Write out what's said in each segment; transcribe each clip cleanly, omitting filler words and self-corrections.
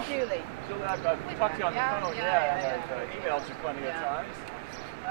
I'm Julie. Julie, I've talked to you on the phone, and I've emailed you plenty of times.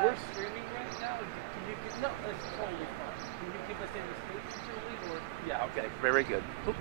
We're streaming right now. Can you give, no, that's totally fine. Can you give us any space, Julie? Or Yeah, okay, very good. Oop.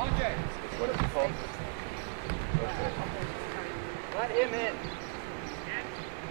Okay. What is it called? Let him in.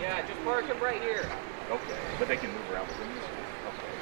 Yeah, just park him right here. Okay, but they can move around within this. Okay.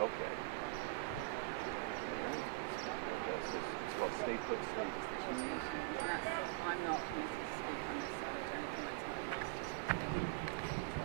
Okay. Well, stay put, stay. I'm not permitted to speak on this, so I don't think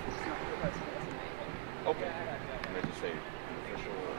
it's not supposed to be me. Okay. And then you say an official or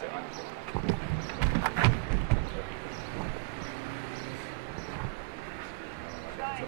say I'm so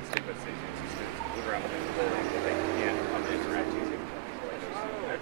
stay put, stay students move around within the building, but they can't come interact using.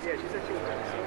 Yeah, she said she was going to see it.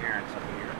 Parents up here.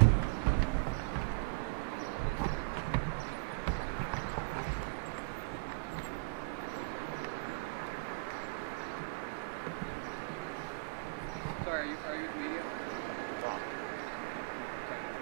Sorry, are you with media?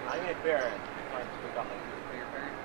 I'm a parent. Are your parent?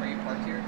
Are you parked here?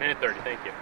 Minute 30, thank you.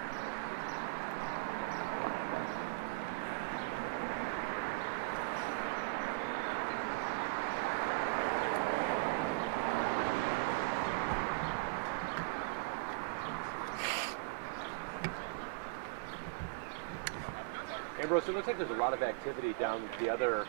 Ambrose, it looks like there's a lot of activity down the other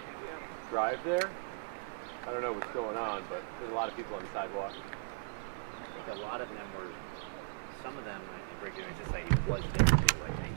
drive there. I don't know what's going on, but there's a lot of people on the sidewalk. I think a lot of them were, some of them, I think, were doing just like he was there too, I think.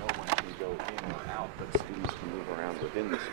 No one can go in or out, but students can move around within the school.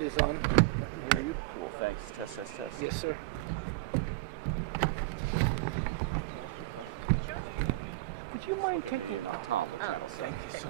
It is on. I hear you. Cool, thanks. Test, test, test. Yes, sir. Would you mind taking Tom? Thank you so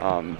much.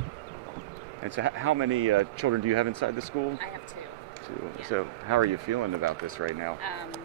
And so how many children do you have inside the school? I have two. Two. Yeah. So how are you feeling about this right now?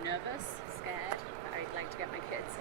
Nervous, scared. I'd like to get my kids.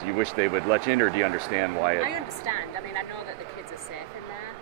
Do you wish they would let you in, or do you understand why it... I understand. I mean, I know that the kids are safe in there,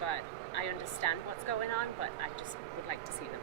but I understand what's going on, but I just would like to see them.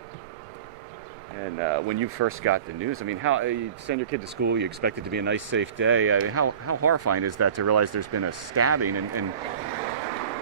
And when you first got the news, I mean, how you send your kid to school, you expect it to be a nice, safe day. I mean, how horrifying is that to realize there's been a stabbing and...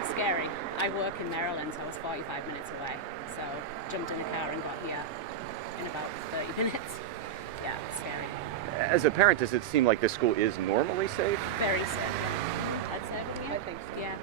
Scary. I work in Maryland, so I was 45 minutes away. So jumped in a car and got here in about 30 minutes. Yeah, it's scary. As a parent, does it seem like this school is normally safe? Very safe. I'd say, yeah. I think so. Yeah.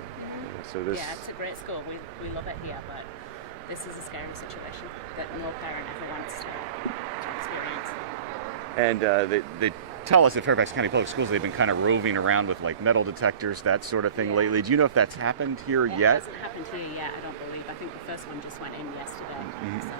So this... Yeah, it's a great school. We love it here, but this is a scary situation that no parent ever wants to experience. And they tell us at Fairfax County Public Schools they've been kind of roving around with like metal detectors, that sort of thing lately. Do you know if that's happened here yet? It hasn't happened here yet, I don't believe. I think the first one just went in yesterday. Mm-hmm. So.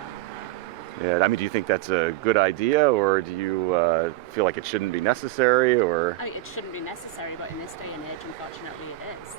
Yeah, I mean, do you think that's a good idea, or do you feel like it shouldn't be necessary, or? It shouldn't be necessary, but in this day and age, unfortunately, it is. So,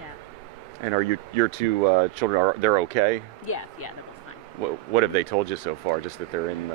yeah. And are your two children, they're okay? Yeah, they're both fine. What have they told you so far? Just that they're in...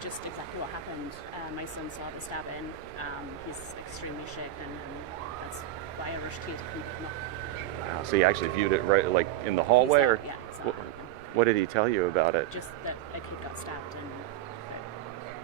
Just exactly what happened. My son saw the stabbing. He's extremely shaken, and that's why I rushed here to come pick him up. Wow, so you actually viewed it right, like in the hallway, or? Yeah, exactly. What did he tell you about it? Just that a kid got stabbed and that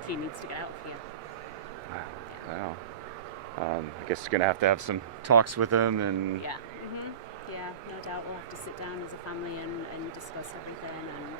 he needs to get out of here. Wow. I guess you're going to have some talks with him and... Yeah. Yeah, no out. We'll have to sit down as a family and discuss everything and,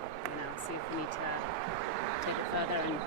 see if we need to take it further and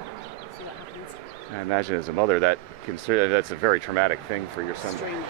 see what happens. I imagine as a mother that's a very traumatic thing for your son. Extremely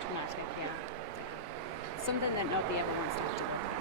traumatic, yeah. Something that nobody ever wants to have to go through.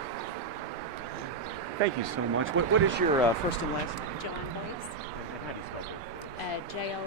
Thank you so much. What is your first and last name? Joanne Boyce. And how do you spell it? Joanne,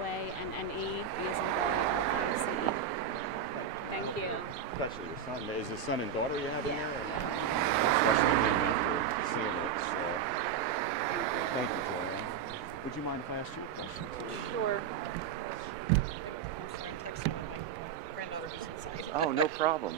B as in boy, C-E. Thank you. Especially your son. Is the son and daughter you have in Yeah. there? Especially him after seeing it. So. Thank you, Joanne. Would you mind if I asked you a question? Sure. Oh, no problem.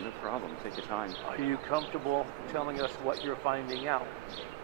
Take your time. Are you comfortable telling us what you're finding out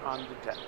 on the text?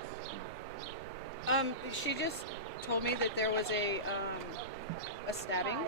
She just told me that there was a stabbing,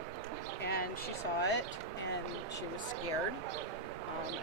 and she saw it, and she was scared,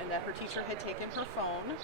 and that her teacher had taken her phone,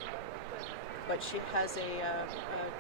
but she has a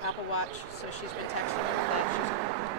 Apple Watch, so she's been texting her that she's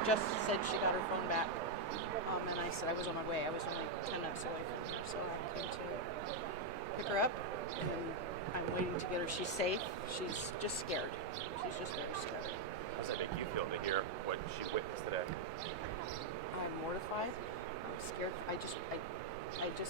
just said she got her phone back, and I said I was on my way. I was only 10 minutes away from her, so I came to pick her up, and I'm waiting to get her. She's safe. She's just scared. She's just very scared. How does that make you feel to hear what she witnessed today? I'm mortified. I'm scared. I just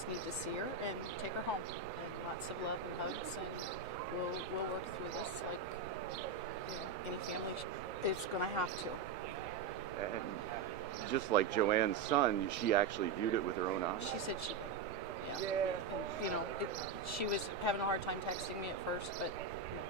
need to see her and take her home. And lots of love and hugs, and we'll work through this like any family is gonna have to. And just like Joanne's son, she actually viewed it with her own eyes. She said yeah. And, she was having a hard time texting me at first, but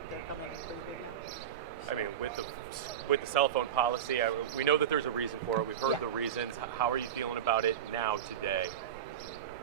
they're coming to pretty big now. I mean, with the cell phone policy, we know that there's a reason for it. We've heard the reasons. How are you feeling about it now, today?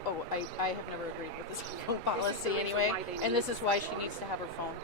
Oh, I have never agreed with this phone policy anyway, and this is why she needs to have her phone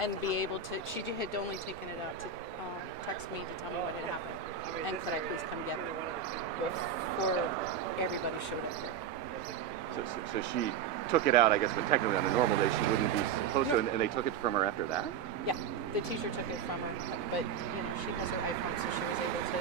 and be able to. She had only taken it out to text me to tell me what had happened, and could I please come get her before everybody showed up here. So she took it out, I guess, but technically on a normal day she wouldn't be supposed to, and they took it from her after that? Yeah, the teacher took it from her, but she has her iPhone, so she was able to.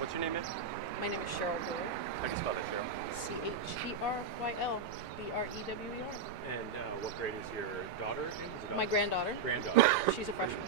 What's your name, man? My name is Cheryl Brewer. How do you spell that, Cheryl? CHERYL BREWER. And what grade is your daughter in? My granddaughter. Granddaughter. She's a freshman.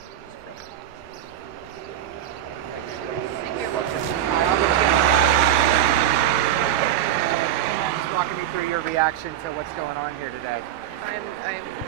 Walking me through your reaction to what's going on here today. I'm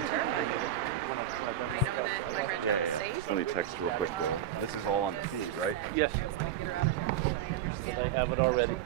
terrified. I know that my granddaughter is safe. Let me text real quick though. This is all on the feed, right? Yes, I want to get her out of here. I understand. I have it already.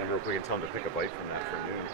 And real quick and tell them to pick a bite from that for noon.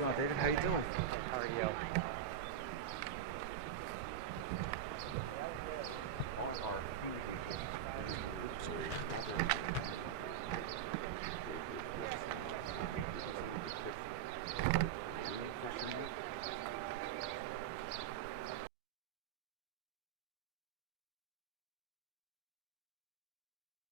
Well, David, how you doing? How are you?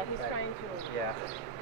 Yeah, he's trying to. Yeah.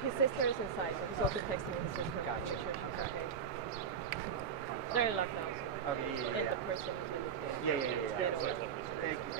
His sister is inside, so he's also texting his sister to make sure she's okay. They're in lockdown. Okay, And the person is in the Yeah. away. Thank you.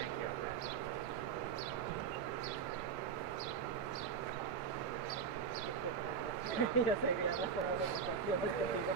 Ya sé que ya no fue yo te digo.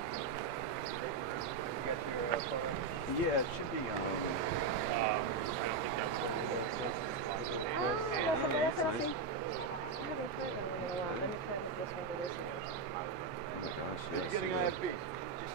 Yeah, it should be. No se puede hacer así. Let me try to just find this one.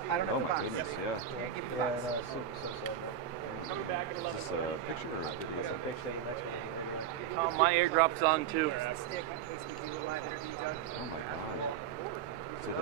I don't know Oh the my box. goodness, yeah. Yeah, give me the box. No, so sad. Coming back at 11. Is this a picture or a video? It's a picture. Next one. My airdrop's on too. Stick in case we do a live interview, Doug. Oh my god. Is it a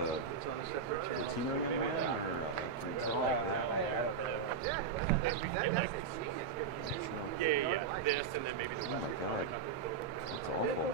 Latino young man or a tall? Yeah. This and then maybe the Oh my god. That's awful.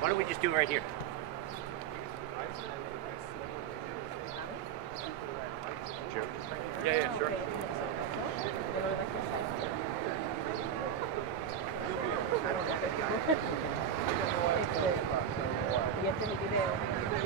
Why don't we just do it right here? Sure. Yeah, sure.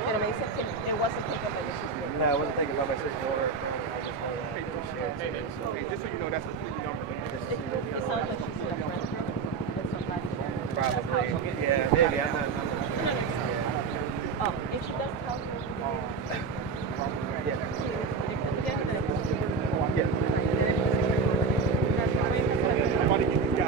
Pero me dice que it wasn't taken by your sister. No, it wasn't taken by my sister or Just so you know, that's completely unrelated. It sounds like she's a friend with somebody. probably. Yeah, maybe. I'm not sure. Oh, if she does tell her, I'm about to get these guys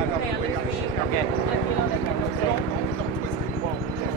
out the way.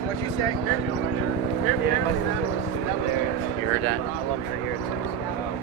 What you say? Yeah, my sister was there. You heard that? I love her here too.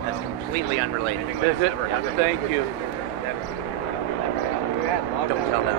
That's completely unrelated. Is it? Thank you. Don't tell them.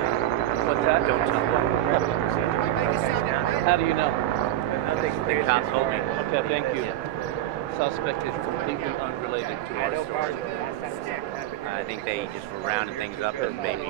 What's that? Don't tell them. How do you know? The cop told me. Okay, thank you. Suspect is completely unrelated to our story. I think they just were rounding things up and maybe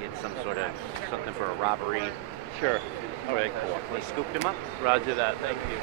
get some sort of something for a robbery. Sure. All right, cool. They scooped him up. Roger that. Thank you.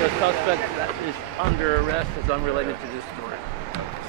The suspect that is under arrest is unrelated to this story.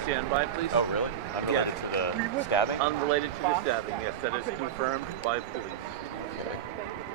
Stand by, please. Oh, really? Unrelated to the stabbing? Unrelated to the stabbing, yes. That is confirmed by police.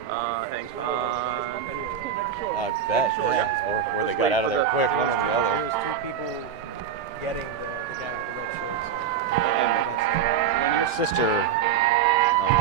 Hang on. I bet, yeah. Or they got out of there quick, one or the other. There's two people getting the guy with the red shorts. And your sister...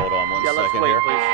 hold on one Yeah, let's second wait, here. please.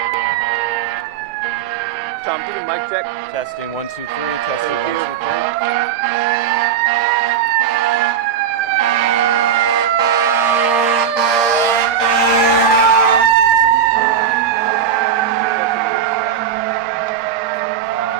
Tom, do the mic check. Testing 1, 2, 3. Testing Thank 1, you. 2, 3.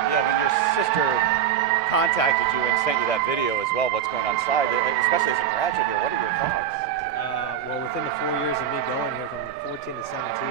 Yeah, when your sister contacted you and sent you that video as well, what's going on inside, especially as a graduate here, what are your thoughts? Well, within the 4 years of me going here from 14 to 17, I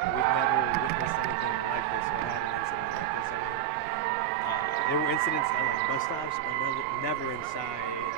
mean, we've never witnessed anything like this or had an incident like this. I mean, there were incidents at like bus stops, but never inside,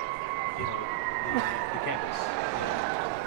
the campus.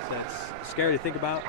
So it's scary to think about.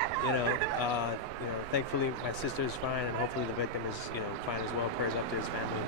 Thankfully my sister's fine, and hopefully the victim is, fine as well. Prayers up to his family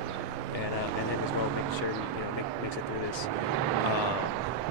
and him as well, making sure he makes it through this.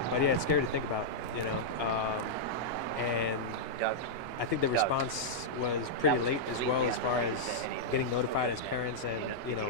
But yeah, it's scary to think about. And Doug. I think the response was pretty late as well, as far as getting notified as parents and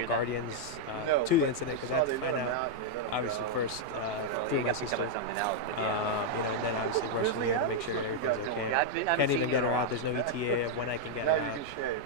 guardians to the incident, because I had to find out obviously first through my sister. And then obviously rush from here to make sure everything's okay. Can't even get her out. There's no ETA of when I can get her out.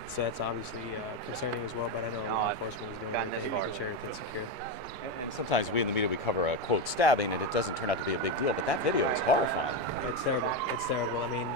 So that's obviously concerning as well. But I know law enforcement is doing everything to make sure everything's secure. And sometimes we in the media, we cover a quote stabbing and it doesn't turn out to be a big deal, but that video is horrifying. It's terrible. It's terrible. I mean,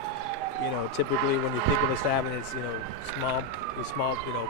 typically when you think of a stabbing, it's small,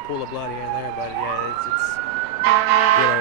pool of blood here and there. But yeah,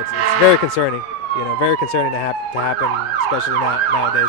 it's very concerning. Very concerning to happen, especially nowadays.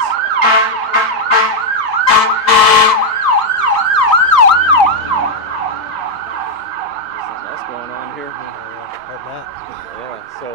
Something else going on here. Hope not. Yeah. So,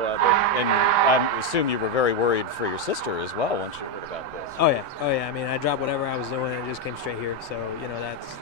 and I assume you were very worried for your sister as well once you heard about this. Oh yeah. I mean, I dropped whatever I was doing and just came straight here. So that's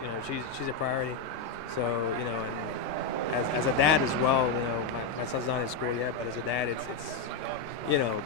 she's a priority. So and as a dad as well, my son's not in school yet, but as a dad, it's you know,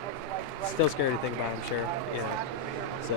still scary to think about, I'm sure, you know. So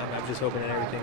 I'm just hoping that everything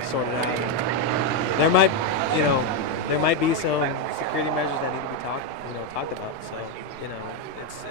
is sorted out. There might be some security measures that need to be talked about. So, you know, it's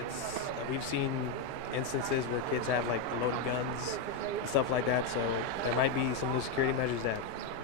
we've seen instances where kids have like loaded guns and stuff like that. So there might be some new security measures that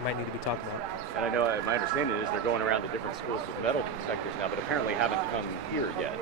might need to be talked about. And I know my understanding is they're going around to different schools with metal detectors now, but apparently haven't come here yet.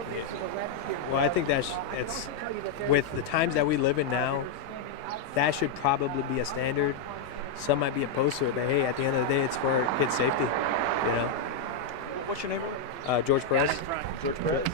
Well, I think it's with the times that we live in now, that should probably be a standard. Some might be opposed to it, but hey, at the end of the day, it's for kids' safety, you know. What's your name? George Perez. George Perez.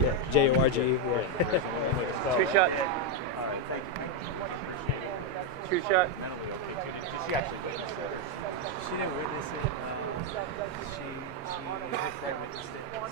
Yeah, Jorg. Yeah. 2 shot. Two shot. She actually witnessed it. She didn't witness it. She right witnessed it. So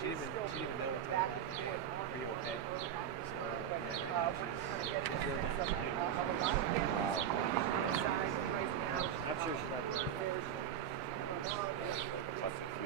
she didn't even know what to do. Are you okay? I'm sure she's not.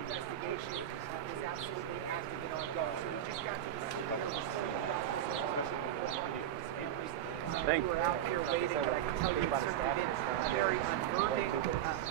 Investigation is absolutely active and ongoing. So we just got to the scene. Thank you. We were out here waiting, but I can tell you it's certainly been a very unnerving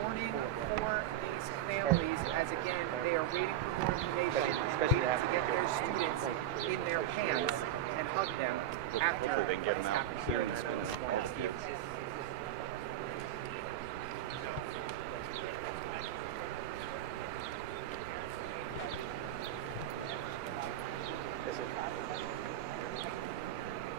morning for these families, as again they are waiting for more information and waiting to get their students in their hands and hug them after Hopefully they can get them out happened here in the school this morning.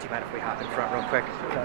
Do you mind if we hop in front real quick? From a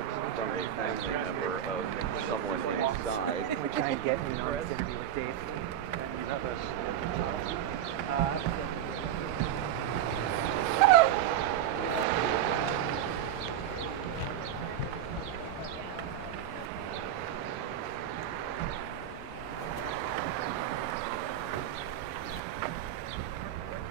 family member of someone inside. Can we try and get in on this interview with Dave?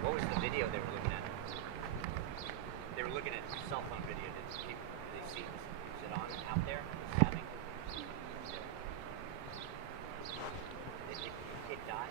What was the video they were looking at? They were looking at cell phone video. Did they see this? Was it on out there? Stabbing? Did the kid die?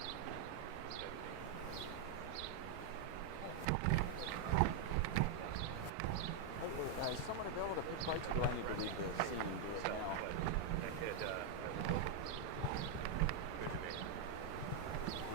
Is someone available to pick fights, or do I need to leave the scene and do it now?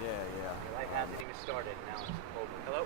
Yeah. Your life hasn't even started. Now it's over. Hello?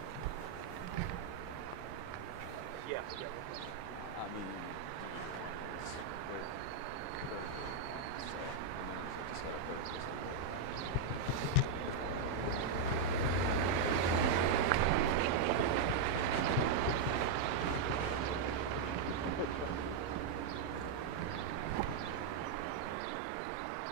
Yeah. I mean, it's very, so, I just gotta put this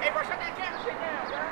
Hey, bro, shut that camera shit down, bro.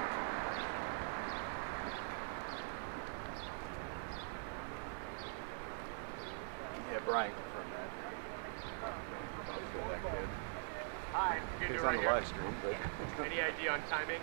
Yeah, Brian confirmed that. Hi, He was on the live stream, but Any idea on timing?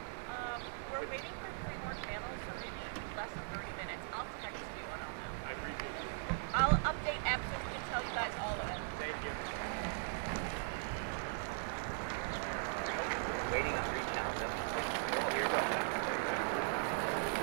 We're waiting for 3 more channels, so maybe less than 30 minutes. I'll text you when I'll know. I appreciate it. I'll update F so we can tell you guys all of it. Thank you. Waiting on 3 channels. Oh, here we go.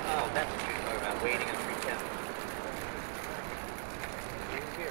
Oh, that's what you're talking about. Waiting on 3 channels. Here.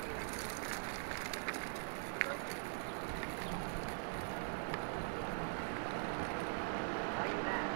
How are you mad?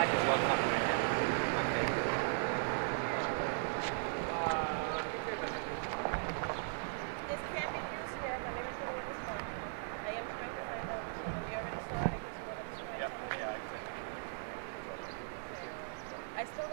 I just love talking right now. Okay. Is It's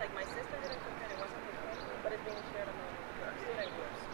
like my sister didn't cook it, it wasn't her food, but it's being shared among student groups.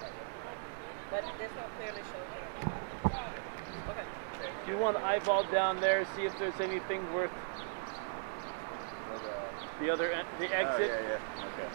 But this one clearly shows it. Okay. Do you want to eyeball down there, see if there's anything worth the exit? Okay.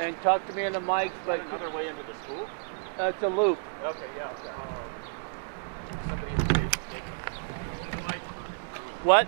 And talk to me in the mic. But Another way into the school? it's a loop. Okay, yeah. What?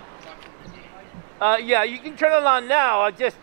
Yeah, you can turn it on now. I just,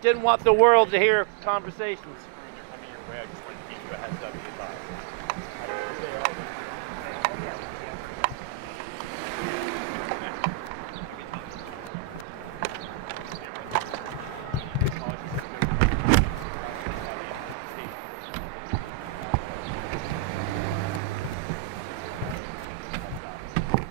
didn't want the world to hear conversations.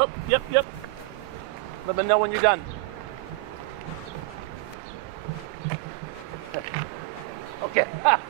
Oh, yep. Let me know when you're done. Okay. Ha.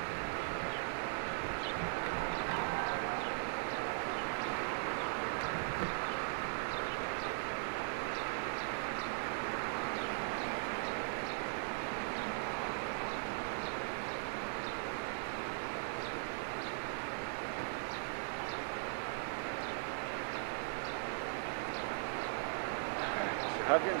Huggins?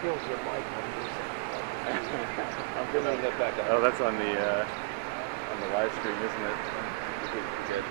Kills your mic when you use I'm bringing that back up. Oh, that's on the live stream, isn't it? Good.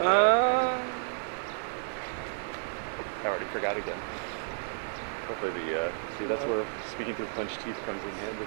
I already forgot again. Hopefully see, that's where speaking through clenched teeth comes in handy.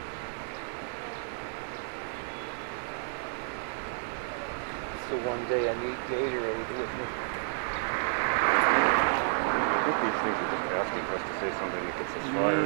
So one day I need Gatorade with me. I think these things are just asking for us to say something that gets us fired.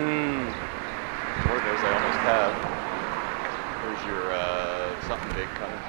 Lord knows I almost have. There's your something big coming.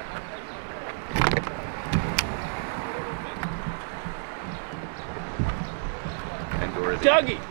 And/or the Dougie.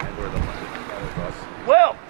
And/or the London bus. Wilkes.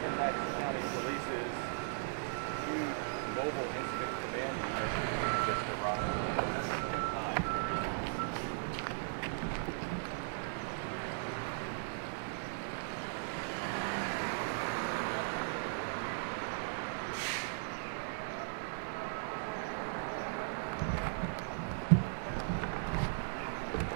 Fairfax County Police's new mobile incident command unit just arrived.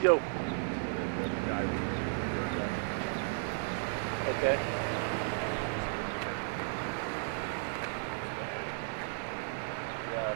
Yo. Okay. Yeah.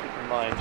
Keep in mind.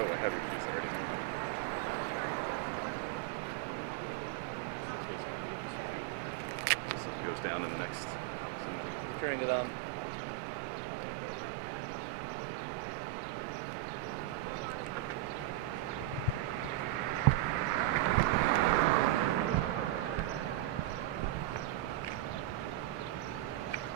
Oh, I have your keys already. This goes down in the next. turning it on.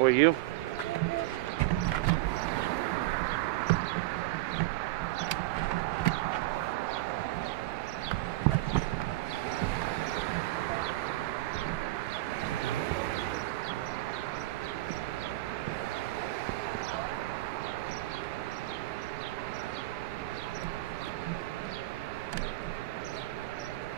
How are you?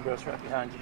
Ambrose right behind you.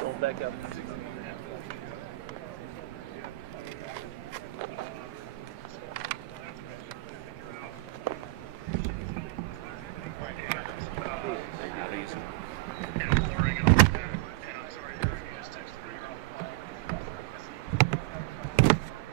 Going back up.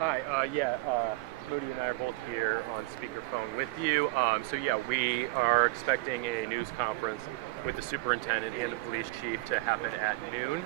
Hi, Moody and I are both here on speakerphone with you. So yeah, we are expecting a news conference with the superintendent and the police chief to happen at noon.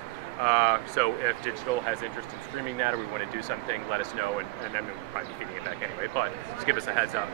So if digital has interest in streaming that, or we want to do something, let us know, and then we'll probably be feeding it back anyway, but just give us a heads up.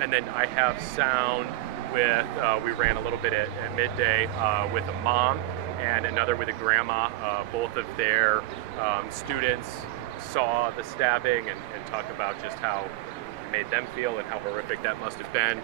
And then I have sound with, we ran a little bit at midday with a mom and another with a grandma. Both of their students saw the stabbing and talked about just how it made them feel and how horrific that must have been.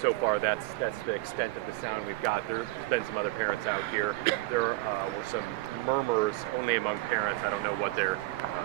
So far, that's the extent of the sound we've got. There's been some other parents out here. There were some murmurs only among parents. I don't know what their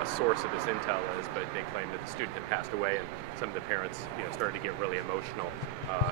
source of this intel is, but they claim that the student had passed away, and some of the parents, started to get really emotional.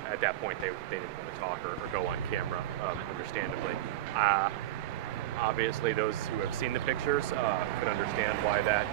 At that point, they didn't want to talk or go on camera, understandably. Obviously, those who have seen the pictures could understand why that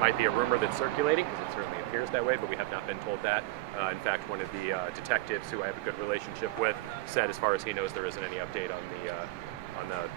might be a rumor that's circulating, because it certainly appears that way, but we have not been told that. In fact, one of the detectives who I have a good relationship with said, as far as he knows, there isn't any update on the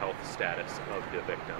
health status of the victim.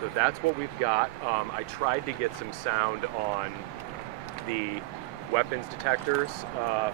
So that's what we've got. I tried to get some sound on the weapons detectors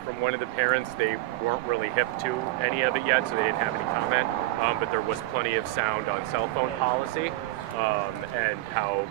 from one of the parents. They weren't really hip to any of it yet, so they didn't have any comment, but there was plenty of sound on cell phone policy, and how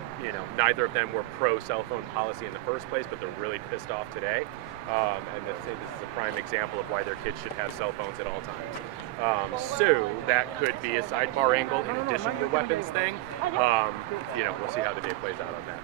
neither of them were pro cell phone policy in the first place, but they're really pissed off today, and they say this is a prime example of why their kids should have cell phones at all times. So that could be a sidebar angle in addition to the weapons thing. We'll see how the day plays out on that.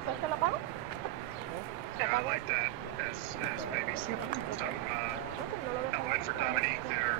Yeah, I like that as maybe some element for Dominique there,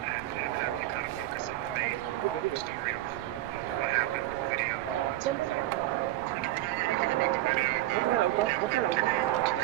and have you kind of focus on the main story of what happened in the video. Do we know anything about the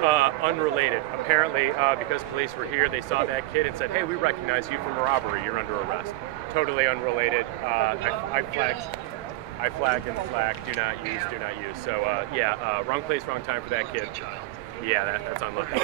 video? Unrelated. Apparently, because police were here, they saw that kid and said, "Hey, we recognize you from a robbery. You're under arrest." Totally unrelated. I flagged and flagged, do not use. So wrong place, wrong time for that kid. Yeah, that's unlucky.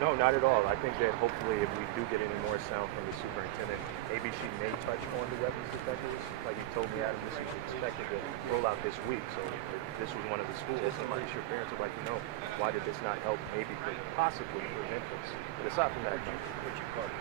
No, not at all. I think that hopefully if we do get any more sound from the superintendent, maybe she may touch on the weapons detectors. Like you told me, Adam, this is expected to roll out this week. So if this was one of the schools, I'm pretty sure parents would like to know, why did this not help maybe possibly prevent this? But aside from that, what you call it?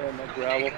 And the gravel.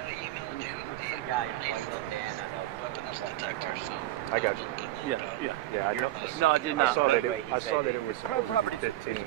I got you. Yeah. I know. No, I did not. I saw that it was supposed to be 15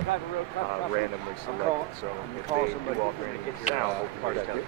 randomly selected. So if they do offer any sound, hopefully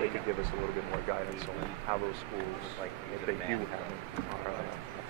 they could give us a little bit more guidance on how those schools, like if they do have them,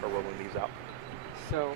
are rolling these out. So.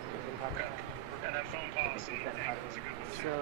And that phone policy was a good one. So.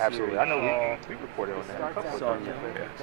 Absolutely. I know we reported on that a couple of times.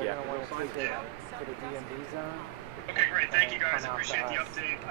Yeah. To the DMV zone. Okay, great. Thank you guys. Appreciate the update.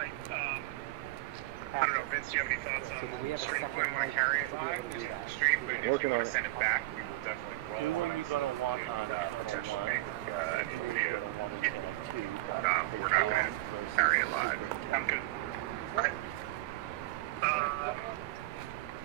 I don't know, Vince, do you have any thoughts on the stream? We want to carry it live to the stream, but if you want to send it back, we will definitely roll Who are you going to want on potentially one? video. Two. We're not going to carry it live. I'm good. Okay.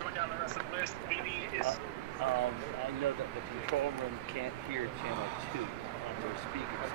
Going down the rest of the list, Amy is... I know that the control room can't hear channel 2 on their speakers.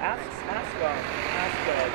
Ask Jeff.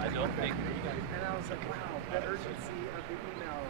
I don't think. And I was like, wow, the urgency of the email.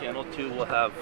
Channel 2 will have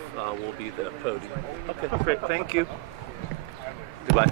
will be the podium. Okay, great. Thank you. Goodbye.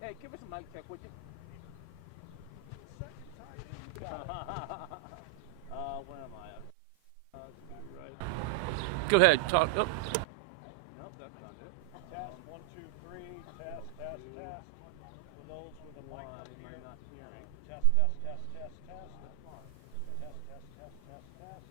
Hey, give us a mic check, would you? Where am I? Go ahead, talk. Oh. Nope, that's not it. Test, 1, 2, 3, test, test, test. For those with a mic up here. Not hearing. Test, test, test, test, test. Test, test, test, test, test.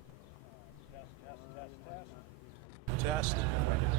Test, test, test, test.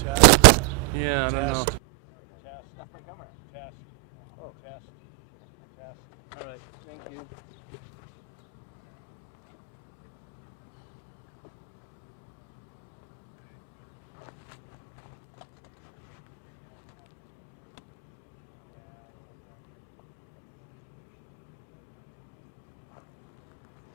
Test, test. Yeah, I don't know. Test. Test. Oh. Test. Test. All right, thank you.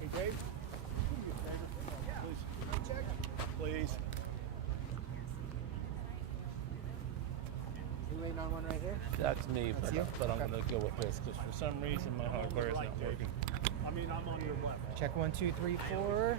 Hey, Dave. Do me a favor. Please. You waiting on one right here? That's me, That's you? but I'm Okay. going to go with this because for some reason my hardware is not working. I mean, I'm on your left. Check 1, 2, 3, 4.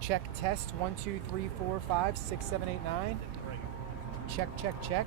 Check test 1, 2, 3, 4, 5, 6, 7, 8, 9. Check, check, check.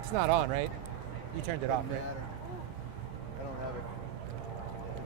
It's not on, right? You turned it off, right? I don't have it.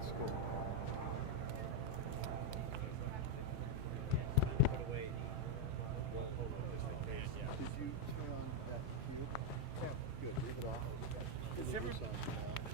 It's cool. Did you turn on that cube? Yeah. Good. Leave it off.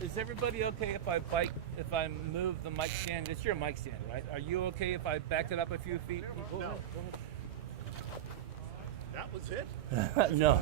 Is everybody okay if I move the mic stand? It's your mic stand, right? Are you okay if I back it up a few feet? No. That was it? No.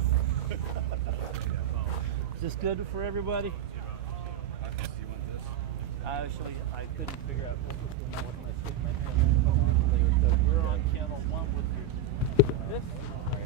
Is this good for everybody? Actually, I couldn't figure out what my stick my camera. We're on channel 1 with this.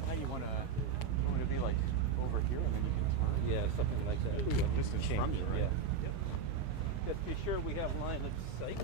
Now you want to be like over here and then you can turn. Yeah, something like that. Distance from you, right? Yeah. Just be sure we have line of sight.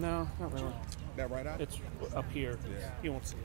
No, not really. That right out? It's up here. Yeah. You won't see it.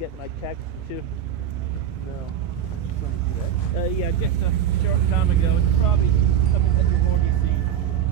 Get my text too? No. Yeah, just a short time ago. It's probably something that you've already seen.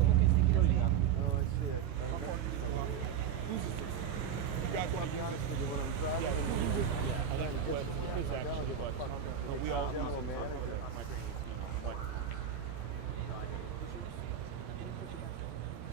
Oh, I see it. Who's this? You guys want to be honest with you when I'm driving? I have a question. His actually, but we all use it.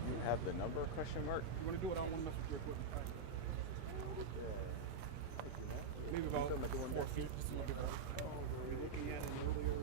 You have the number? Question mark. You want to do it? I want to mess with your equipment. Maybe about 4 feet, just a little bit better. Were you looking at it earlier?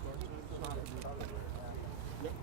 Start time? Yep.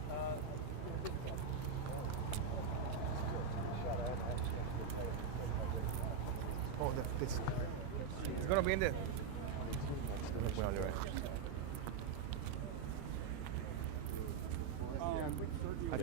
Oh, this. It's gonna be in there.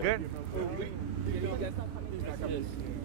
Good?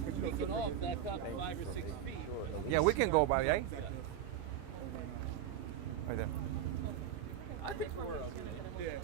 We can all back up 5 or 6 feet. Yeah, we can go by, eh? Right there. I think we're okay.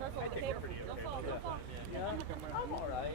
Careful with the table. Don't fall, don't fall. Yeah, I'm all right.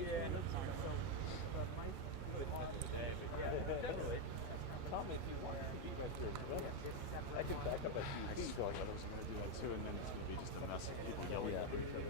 Tell me if you want to be my third brother. I can back up a few I just feel like others are going to do that too, and then it's going to be just a mess of people yelling at each other.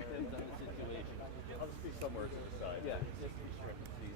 Depends on the situation. I'll just be somewhere to the side. Yeah, just restrict these.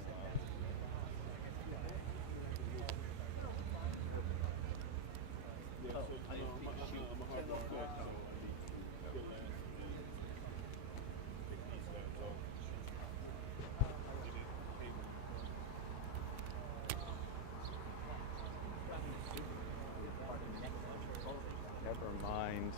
Never mind.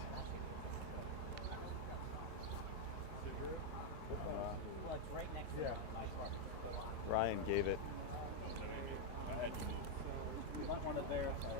Well, it's right next to my car. Ryan gave it. You might want to verify.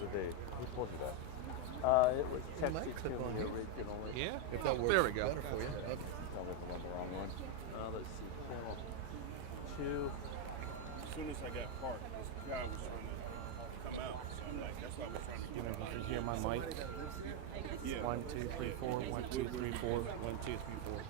Who told you that? It was texted to me originally. Yeah? If that works There we go. better for you. Okay. Sounds like the wrong one. Let's see. Channel 2. As soon as I got parked, this guy was trying to come out. So I'm like, that's why I was trying to get him out. You hear my mic? Yeah. 1, 2, 3, 4. 1, 2, 3, 4. 1, 2, 3, 4.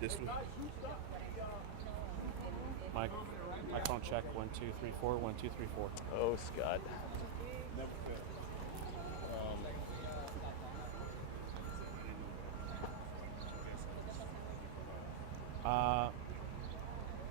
This one? Microphone check. 1, 2, 3, 4. 1, 2, 3, 4. Oh, Scott. Never failed.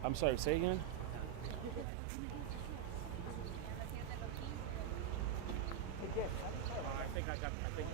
I'm sorry, say again? I think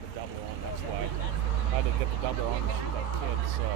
the double on, that's why. I had to get the double on to shoot that kid, so.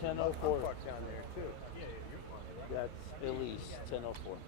10:04 down there too. That's Elise, 10:04.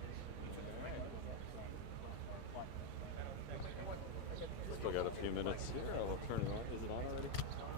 Still got a few minutes here. I'll turn it on. Is it on already?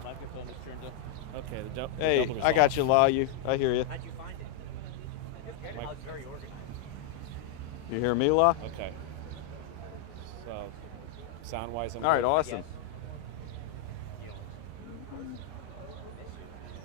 Microphone is turned up. Okay, the double Hey, is I got off. you, Law. I hear you. How'd you find it? I was very organized. You hear me, Law? Okay. So, sound-wise, I'm All right, good? awesome.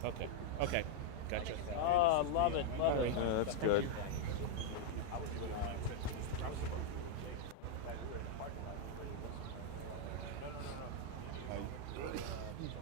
Okay. Okay. Gotcha. Oh, love it, love it. That's good.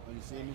You see me?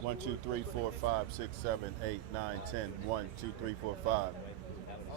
1, 2, 3, 4, 5, 6, 7, 8, 9, 10. 1, 2, 3, 4, 5,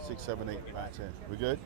6, 7, 8, 9, 10. We good?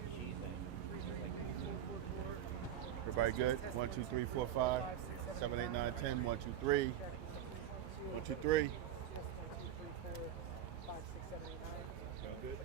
Everybody good? 1, 2, 3, 4, 5, 7, 8, 9, 10. 1, 2, 3. 1, 2, 3. Good?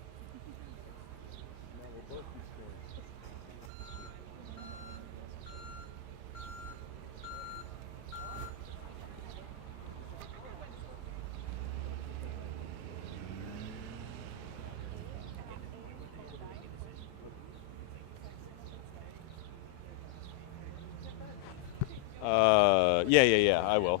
Yeah, I will.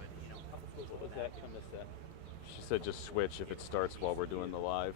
What was that? I missed that. She said just switch if it starts while we're doing the live.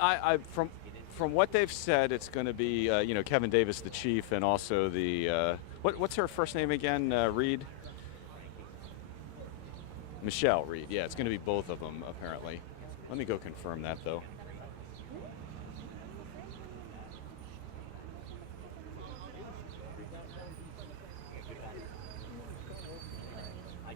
I from what they've said, it's going to be Kevin Davis, the chief, and also the what's her first name again? Reed. Michelle Reed. Yeah, it's going to be both of them apparently. Let me go confirm that though.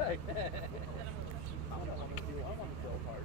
I want to go hard.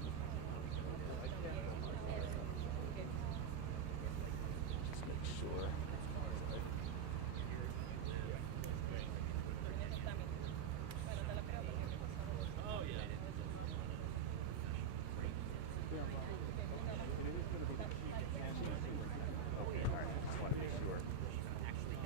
Just make sure.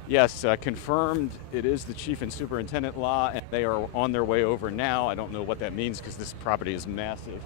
Yes, confirmed. It is the chief and superintendent law, and they are on their way over now. I don't know what that means because this property is massive.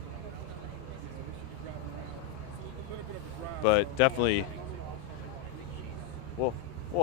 But definitely, we'll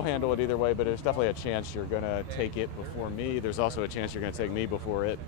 handle it either way, but there's definitely a chance you're going to take it before me. There's also a chance you're going to take me before it.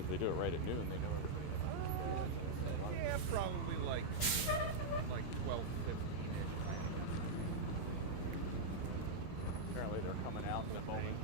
If they do it right at noon, they know everybody. Yeah, probably like 12:15-ish. Apparently they're coming out in a moment.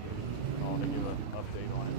I'll give you an update on it.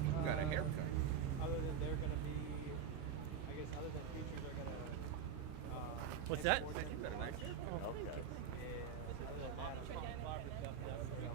You got a haircut. Other than they're going to be, I guess, other than teachers are going to. What's that? You got a nice haircut. Okay.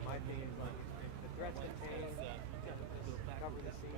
My thing is like the dress contains cover the scene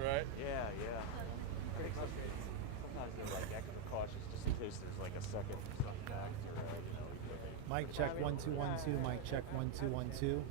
Right. Yeah. I think sometimes they're like extra cautious just in case there's like a second suspect or Mic check 1 2 1 2. Mic check 1 2 1 2.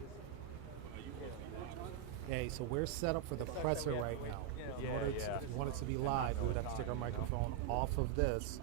Okay, so we're set up for the presser right now. In order to, if you want it to be live, we would have to take our microphone off of this.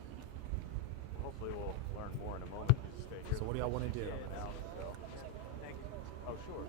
Hopefully we'll learn more in a moment. Just stay here. So what do y'all want to do? Oh, sure.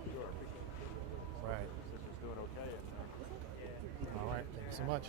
Right. Sister's doing okay. All right. Thank you so much.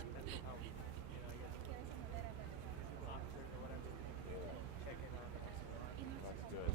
That's good.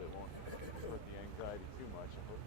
It won't hurt the anxiety too much. I hope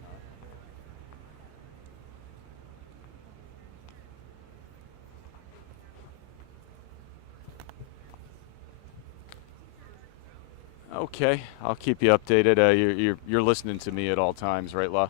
not. Okay, I'll keep you updated. You're listening to me at all times, right, La?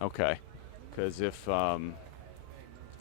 Okay, because if, like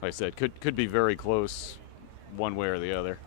I said, could be very close, one way or the other,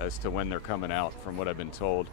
as to when they're coming out, from what I've been told.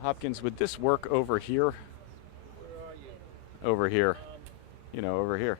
Hopkins, would this work over here? Where are you? Over here, over here.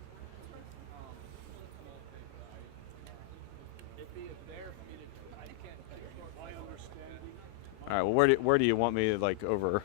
All right. Well, where do you want me, like, over?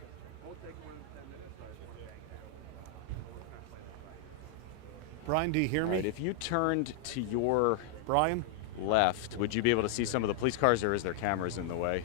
Brian, do you hear me? All right, if you turned to your Brian left, would you be able to see some of the police cars, or is there cameras in the way?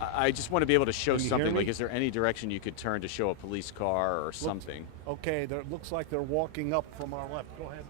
I just want to be able to show something. Like, is there any direction you could turn to show a police car or something? Okay, there looks like they're walking up from our left. Go ahead.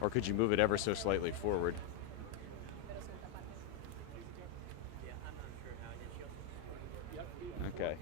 Or could you move it ever so slightly forward? Okay.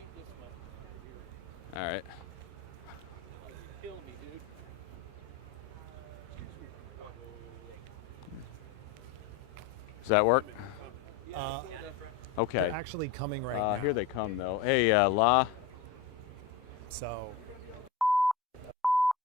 All right. Kill me, dude. Does that work? Okay. They're actually coming right now. Here they come, though. Hey, La. So.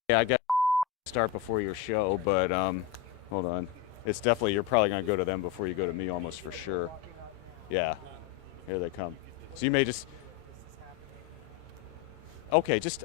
Yeah, I got to start before your show, but hold on. It's definitely, you're probably going to go to them before you go to me, almost for sure. Yeah. Here they come. So you may just. Okay, just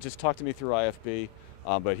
just talk to me through IFB, but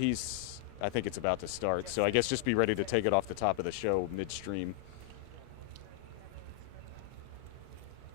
I think it's about to start, so I guess just be ready to take it off the top of the show midstream.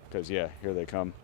Because, yeah, here they come.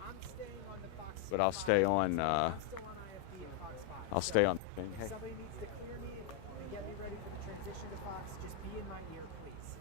I'm staying on the Fox. But I'll stay on, I'm still on IFB and Fox 5. I'll stay on. If Hey. somebody needs to clear me and get me ready for the transition to Fox, just be in my ear, please.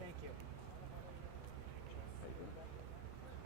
Thank you.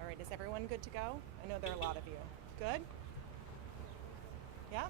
All right, is everyone good to go? I know there are a lot of you. Good? Yeah?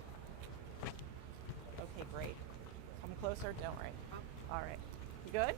Okay, great. Come closer, don't worry. All right. You good?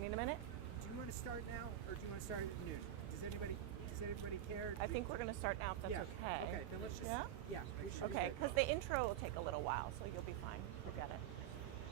Need a minute? Do you want to start now, or do you want to start at noon? Does anybody care? I think we're going to start now if that's okay. Okay, then let's just. Yeah? Are you sure? Okay, because the intro will take a little while, so you'll be fine. You'll get it.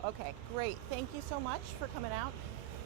Okay, great. Thank you so much for coming out.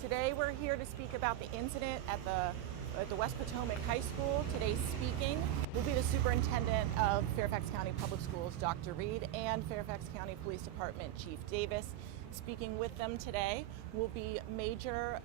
Today we're here to speak about the incident at the at the West Potomac High School. Today speaking will be the Superintendent of Fairfax County Public Schools, Dr. Reed, and Fairfax County Police Department Chief Davis. Speaking with them today will be Major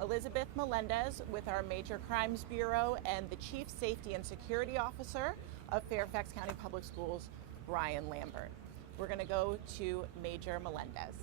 Elizabeth Melendez with our Major Crimes Bureau and the Chief Safety and Security Officer of Fairfax County Public Schools, Brian Lambert. We're going to go to Major Melendez.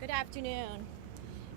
Good afternoon.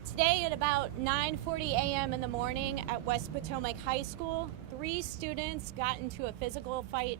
Today at about 9:40 a.m. in the morning at West Potomac High School, 3 students got into a physical fight,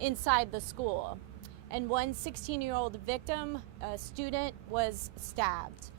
inside the school. And one 16-year-old victim, a student, was stabbed.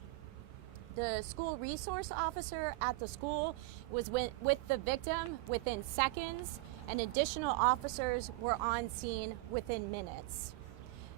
The school resource officer at the school was with the victim within seconds, and additional officers were on scene within minutes.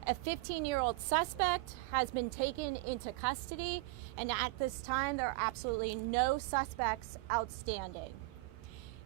A 15-year-old suspect has been taken into custody, and at this time there are absolutely no suspects outstanding.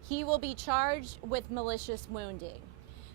He will be charged with malicious wounding.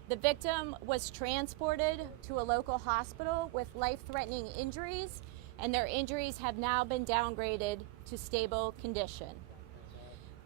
The victim was transported to a local hospital with life-threatening injuries, and their injuries have now been downgraded to stable condition.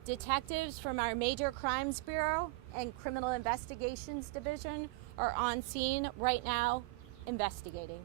Detectives from our Major Crimes Bureau and Criminal Investigations Division are on scene right now investigating.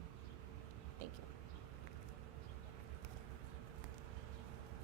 Thank you.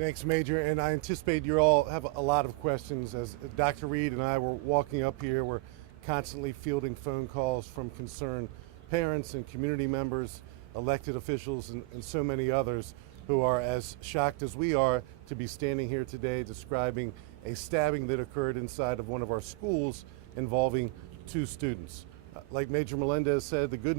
Thanks, Major, and I anticipate you all have a lot of questions. As Dr. Reed and I were walking up here, we're constantly fielding phone calls from concerned parents and community members, elected officials, and so many others who are as shocked as we are to be standing here today describing a stabbing that occurred inside of one of our schools involving 2 students. Like Major Melendez said, the good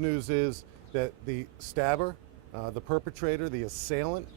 news is that the stabber, the perpetrator, the assailant,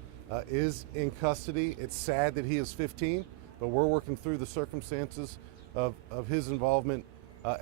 is in custody. It's sad that he is 15, but we're working through the circumstances of his involvement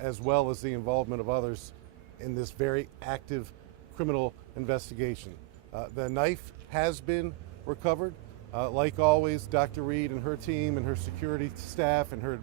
as well as the involvement of others in this very active criminal investigation. The knife has been recovered. Like always, Dr. Reed and her team and her security staff and her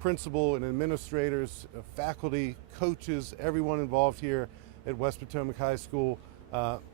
principal and administrators, faculty, coaches, everyone involved here at West Potomac High School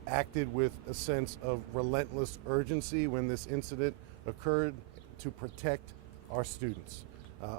acted with a sense of relentless urgency when this incident occurred to protect our students.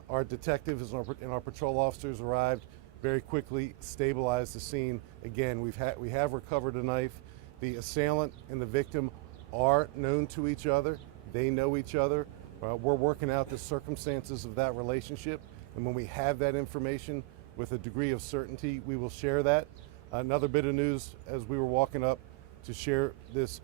Our detectives and our patrol officers arrived very quickly, stabilized the scene. Again, we have recovered a knife. The assailant and the victim are known to each other. They know each other. We're working out the circumstances of that relationship, and when we have that information with a degree of certainty, we will share that. Another bit of news as we were walking up to share this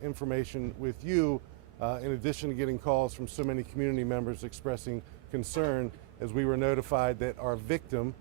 information with you, in addition to getting calls from so many community members expressing concern, as we were notified that our victim,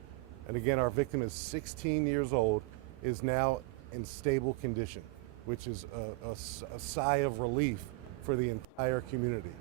and again our victim is 16 years old, is now in stable condition, which is a sigh of relief for the entire community.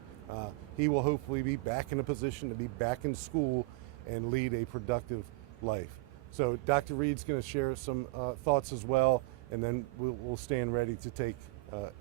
He will hopefully be back in a position to be back in school and lead a productive life. So Dr. Reed's going to share some thoughts as well, and then we'll stand ready to take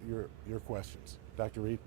your questions. Dr. Reed.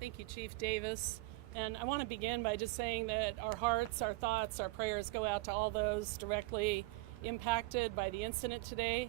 Thank you, Chief Davis. And I want to begin by just saying that our hearts, our thoughts, our prayers go out to all those directly impacted by the incident today,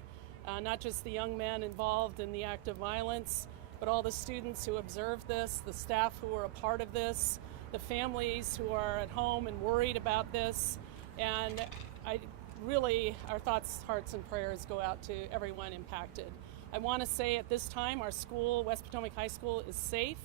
not just the young men involved in the act of violence, but all the students who observed this, the staff who were a part of this, the families who are at home and worried about this. And our thoughts, hearts, and prayers go out to everyone impacted. I want to say at this time, our school, West Potomac High School, is safe.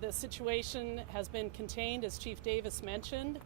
The situation has been contained, as Chief Davis mentioned.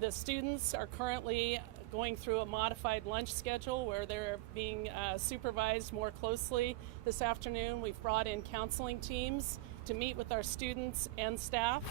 The students are currently going through a modified lunch schedule where they're being supervised more closely. This afternoon, we've brought in counseling teams to meet with our students and staff.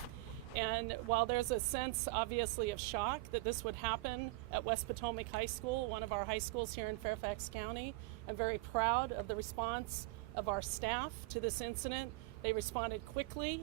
And while there's a sense, obviously, of shock that this would happen at West Potomac High School, one of our high schools here in Fairfax County, I'm very proud of the response of our staff to this incident. They responded quickly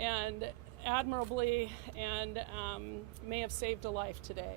and admirably and may have saved a life today.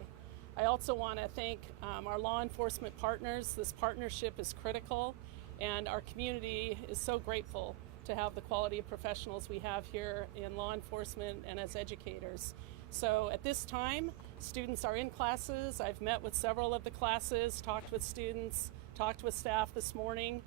I also want to thank our law enforcement partners. This partnership is critical, and our community is so grateful to have the quality of professionals we have here in law enforcement and as educators. So at this time, students are in classes. I've met with several of the classes, talked with students, talked with staff this morning,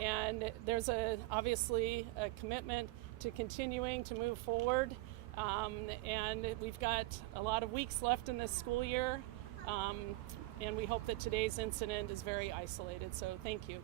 and there's obviously a commitment to continuing to move forward. And we've got a lot of weeks left in this school year, and we hope that today's incident is very isolated. So thank you.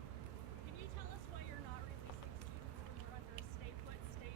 Can you tell us why you're not releasing students when we're under a stay put, stay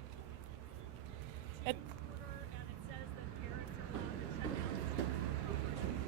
At- order, and it says that parents are allowed to check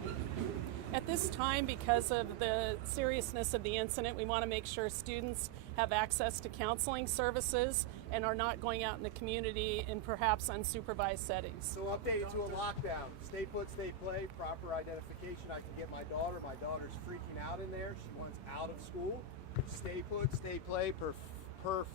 out? At this time, because of the seriousness of the incident, we want to make sure students have access to counseling services and are not going out in the community in perhaps unsupervised settings. So update to a lockdown. Stay put, stay play, proper identification. I can get my daughter. My daughter's freaking out in there. She wants out of school. Stay put, stay play per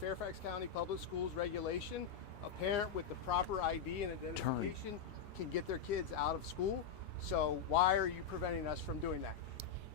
Fairfax County Public Schools regulation. A parent with the proper ID and identification can get their kids out of school. So why are you preventing us from doing that?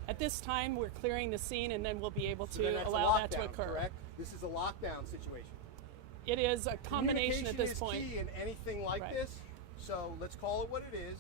At this time, we're clearing the scene, and then we'll be able So then to that's allow a that to lockdown, occur. Correct? This is a lockdown situation. It is a combination at this point. Communication is key in anything like Right. this. So let's call it what it is.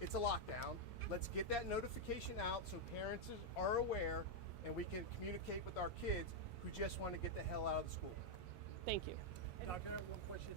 It's a lockdown. Let's get that notification out so parents are aware, and we can communicate with our kids who just want to get the hell out of the school. Thank you. Doctor, I have one question.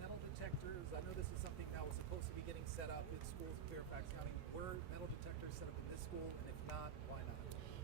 Metal detectors, I know this is something that was supposed to be getting set up in schools in Fairfax County. Were metal detectors set up in this school? And if not, why not?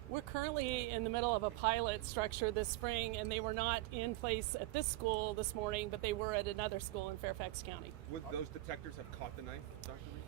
We're currently in the middle of a pilot structure this spring, and they were not in place at this school this morning, but they were at another school in Fairfax County. Would those detectors have caught the knife, Dr. Reed?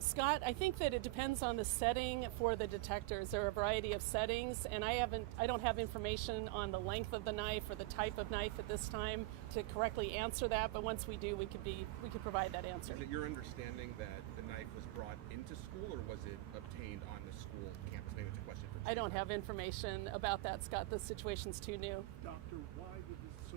Scott, I think that it depends on the setting for the detectors. There are a variety of settings, and I don't have information on the length of the knife or the type of knife at this time to correctly answer that. But once we do, we could provide that answer. Is it your understanding that the knife was brought into school, or was it obtained on the school campus? Maybe it's a question for I don't have information about that, Scott. The situation's too new. Doctor, why did this, so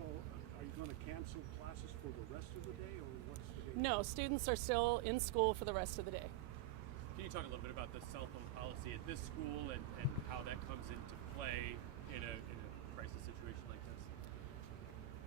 are you going to cancel classes for the rest of the day, or what's the day? No, students are still in school for the rest of the day. Can you talk a little bit about the cell phone policy at this school and how that comes into play in a crisis situation like this?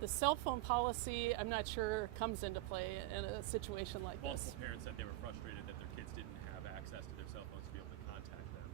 The cell phone policy, I'm not sure, comes into play in a situation like this. Multiple parents said they were frustrated that their kids didn't have access to their cell phones to be able to contact them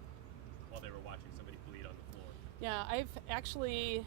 while they were watching somebody bleed on the floor. Yeah, I've actually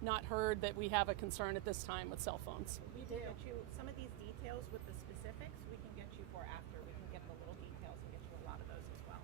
not heard that we have a concern at this time with cell phones. We did get you some of these details with the specifics. We can get you for after. We can get the little details and get you a lot of those as well.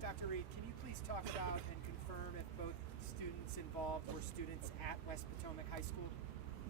Dr. Reed, can you please talk about and confirm if both students involved were students at West Potomac High School?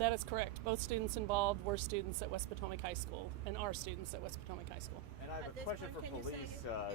That is correct. Both students involved were students at West Potomac High School and are students at West Potomac High School. And I have a question for police. If there are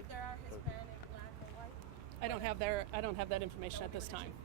Hispanic, Black, or white? I don't have that information at this time.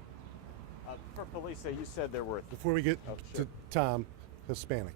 For police, you said there were. Before we get to Tom, Hispanic.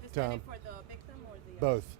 Hispanic Tom, for the victim or the both.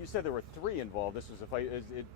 You said there were 3 involved. This was a fight.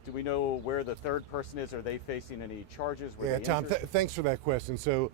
Do we know where the third person is? Are they facing any charges? Were Yeah, they Tom, injured? thanks for that question. So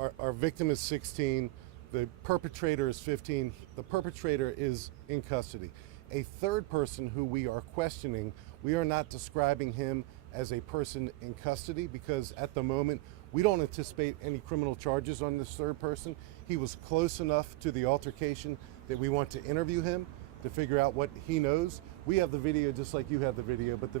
our victim is 16. The perpetrator is 15. The perpetrator is in custody. A third person who we are questioning, we are not describing him as a person in custody because at the moment we don't anticipate any criminal charges on this third person. He was close enough to the altercation that we want to interview him to figure out what he knows. We have the video just like you have the video, but the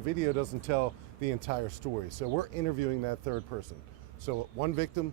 video doesn't tell the entire story. So we're interviewing that third person. So one victim,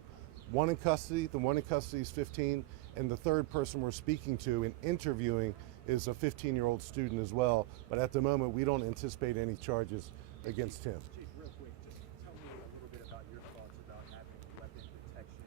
one in custody, the one in custody is 15, and the third person we're speaking to and interviewing is a 15-year-old student as well. But at the moment, we don't anticipate any charges against him. Chief, real quick, just tell me a little bit about your thoughts about having weapon detection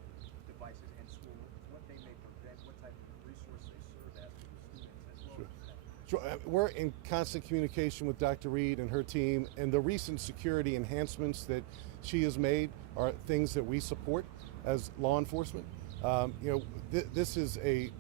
devices in school, what they may prevent, what type of resource they serve as for the students as well. Sure. We're in constant communication with Dr. Reed and her team, and the recent security enhancements that she has made are things that we support as law enforcement. This is a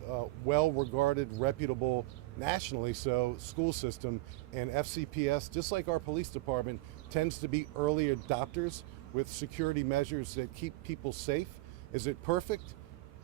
well-regarded, reputable, nationally so, school system, and FCPS, just like our police department, tends to be early adopters with security measures that keep people safe. Is it perfect?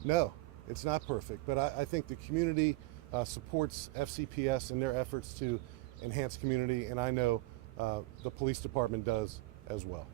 No, it's not perfect, but I think the community supports FCPS in their efforts to enhance community, and I know the police department does as well.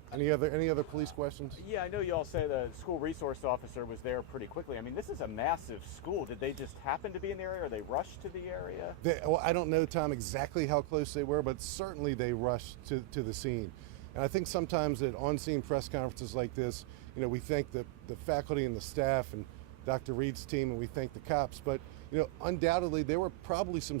Any other police questions? Yeah, I know you all say the school resource officer was there pretty quickly. I mean, this is a massive school. Did they just happen to be in the area, or they rushed to the area? Well, I don't know, Tom, exactly how close they were, but certainly they rushed to the scene. And I think sometimes at on-scene press conferences like this, you know, we thank the faculty and the staff and Dr. Reed's team, and we thank the cops, but you know, undoubtedly there were probably some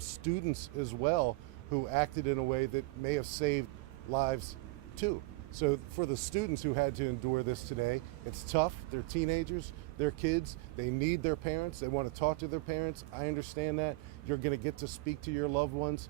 students as well who acted in a way that may have saved lives too. So for the students who had to endure this today, it's tough. They're teenagers, they're kids, they need their parents, they want to talk to their parents. I understand that. You're going to get to speak to your loved ones,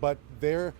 but their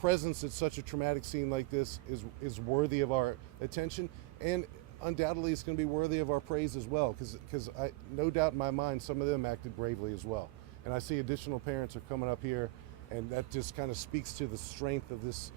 presence at such a traumatic scene like this is worthy of our attention, and undoubtedly it's going to be worthy of our praise as well, because no doubt in my mind some of them acted bravely as well. And I see additional parents are coming up here, and that just kind of speaks to the strength of this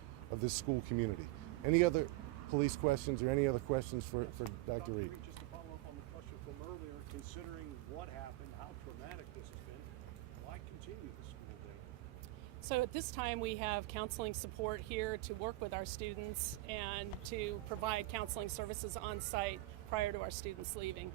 school community. Any other police questions or any other questions for Dr. Reed? Just to follow up on the question from earlier, considering what happened, how traumatic this has been, why continue the school day? So at this time we have counseling support here to work with our students and to provide counseling services on site prior to our students leaving.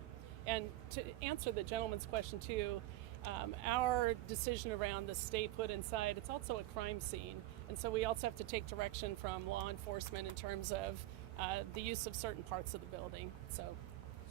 And to answer the gentleman's question too, our decision around the stay put inside, it's also a crime scene. And so we also have to take direction from law enforcement in terms of the use of certain parts of the building. So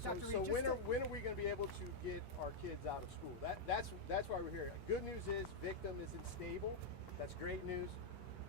when are we going to be able to get our kids out of school? That's why we're here. Good news is victim isn't stable. That's great news.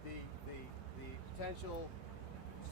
The potential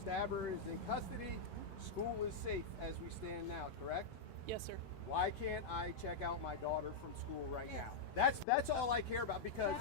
stabber is in custody. School is safe as we stand now, correct? Yes, sir. Why can't I check out my daughter from school right now? That's all I care about, because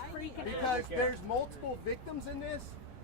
there's multiple victims in this,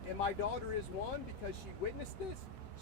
and my daughter is one because she witnessed this.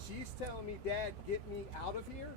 She's telling me, Dad, get me out of here.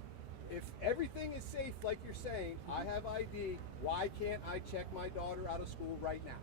If everything is safe, like you're saying, I have ID, why can't I check my daughter out of school right now?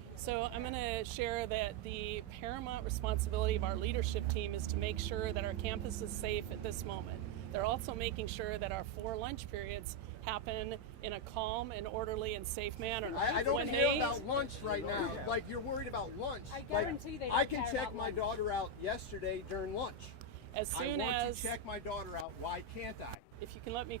So I'm going to share that the paramount responsibility of our leadership team is to make sure that our campus is safe at this moment. They're also making sure that our 4 lunch periods happen in a calm and orderly and safe manner. I don't hear about lunch right now. Like, you're worried about lunch. I guarantee they don't I can care check about my lunch. daughter out yesterday during lunch. As soon I want as to check my daughter out. Why can't I? If you can let me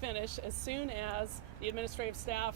finish, as soon as the administrative staff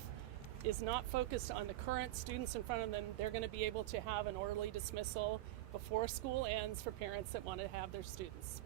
is not focused on the current students in front of them, they're going to be able to have an orderly dismissal before school ends for parents that want to have their students.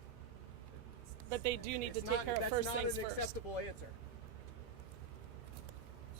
But they do need to take care of first things That's not an first. acceptable answer.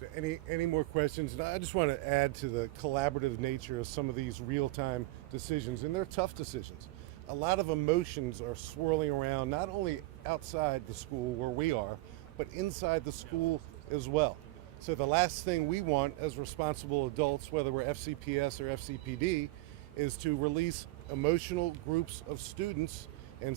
So any more questions? And I just want to add to the collaborative nature of some of these real-time decisions, and they're tough decisions. A lot of emotions are swirling around, not only outside the school where we are, but inside the school as well. So the last thing we want as responsible adults, whether we're FCPS or FCPD, is to release emotional groups of students and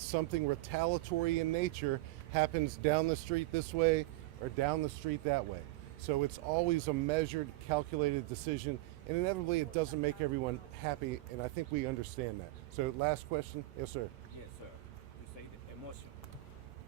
something retaliatory in nature happens down the street this way or down the street that way. So it's always a measured, calculated decision, and inevitably it doesn't make everyone happy, and I think we understand that. So last question. Yes, sir. Yes, sir. You say the emotion.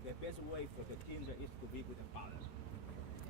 The best way for the children is to be with the father.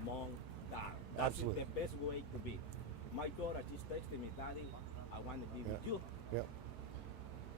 Mom, dad. That's Absolutely. the best way to be. My daughter, she's texting me, Daddy, I want to be with you. Yeah.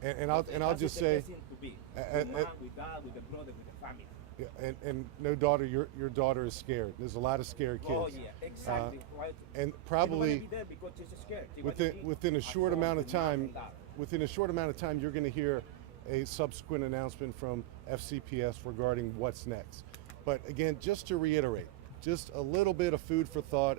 And I'll just say, That's the best thing to be. With mom, with dad, with the brother, with the family. yeah, and no daughter, your daughter is scared. There's a lot of scared kids. Oh yeah, exactly. Right. And She don't probably wanna be there because she's scared. She wants to be within a short at home amount of with mom time, and dad. you're going to hear a subsequent announcement from FCPS regarding what's next. But again, just to reiterate, just a little bit of food for thought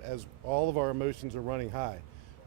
as all of our emotions are running high.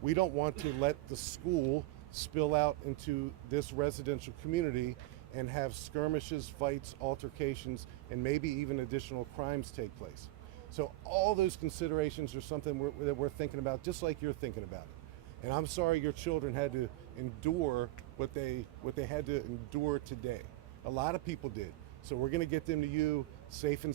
We don't want to let the school spill out into this residential community and have skirmishes, fights, altercations, and maybe even additional crimes take place. So all those considerations are something that we're thinking about, just like you're thinking about it. And I'm sorry your children had to endure what they had to endure today. A lot of people did. So we're going to get them to you safe and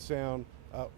sound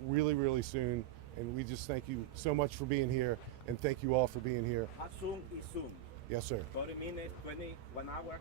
really, really soon. And we just thank you so much for being here, and thank you all for being here. How soon is soon? Yes, sir. 30 minutes, 20, 1 hour?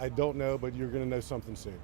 I don't know, but you're going to know something soon.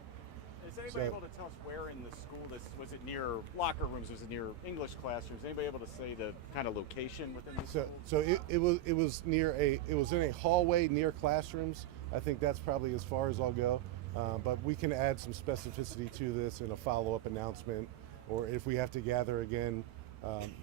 Is anybody able to tell us where in the school this was? It near locker rooms? Was it near English classrooms? Anybody able to say the kind of location within the school? So it was in a hallway near classrooms. I think that's probably as far as I'll go. But we can add some specificity to this in a follow-up announcement, or if we have to gather again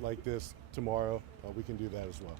like this tomorrow, we can do that as well.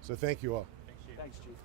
So thank you all. Thanks, Chief.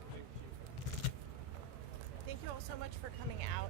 Thank you you all so much for coming out.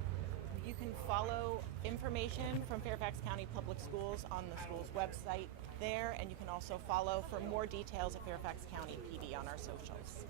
You can follow information from Fairfax County Public Schools on the school's website there, and you can also follow for more details at Fairfax County PD on our socials.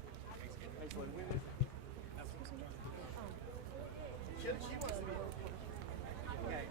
Okay,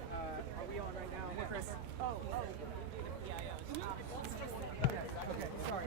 are we on right now? Chris? Oh. Okay, sorry.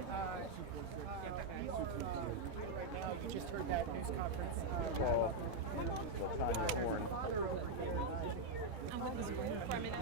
Right now, you just heard that news conference. Tanya Horn. I'm with the school for a minute.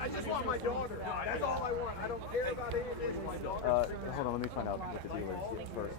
I just want my daughter. That's all I want. I don't care about any of this. My daughter. Hold on, let me find out what the deal is first.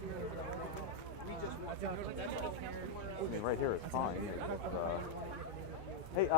I mean, right here is fine. Hey,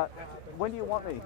when do you want me?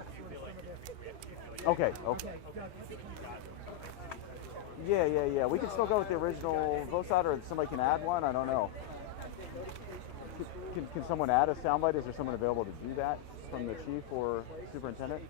Okay. Yeah. We can still go with the original vote out, or somebody can add one. I don't know. Can someone add a soundbite? Is there someone available to do that from the chief or superintendent?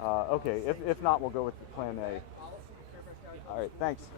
Okay. If not, we'll go with plan A. All right. Thanks.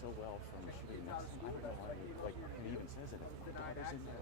So well from shooting this. I don't know why, like, it even says it. Daughter's in there.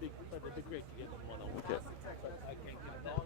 It'd be great to get them one-on-one. Okay. But I can't get them all.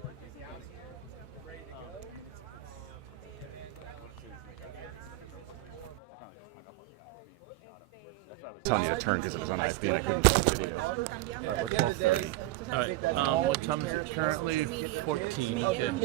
Telling you to turn because it was on IFB and I couldn't see the video. All right, we're 12:30. All right. What time is it currently? 14. Okay. Do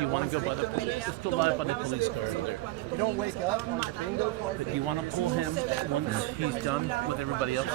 you want to go by the police? Let's go by the police car over there. You don't wake up on your bingo. But do you want to pull him once he's done with everybody else?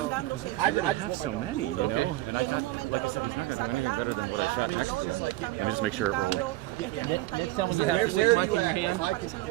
I have so many, you know, and I thought, like I said, he's not going to do anything better than what I shot next to him. And just make sure it rolled. Next time when you have to shake Mike in your hand,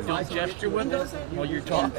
don't gesture with it while you're talking.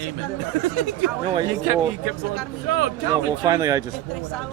Amen. No, he kept going, no, tell me. Well, finally I just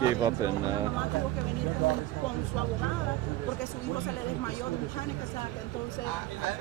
gave up and porque su hijo se le desmayó de un panic attack, entonces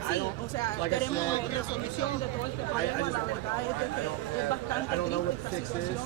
sí, o sea, queremos resolución de todo este problema. La verdad es de que es bastante triste esta situación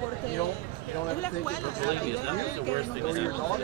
porque es la escuela, la idea es que nosotros estemos seguros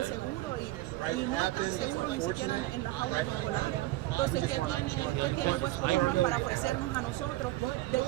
y no están seguros ni siquiera en las aulas escolares. Entonces, ¿qué tiene West Potomac para ofrecernos a nosotros de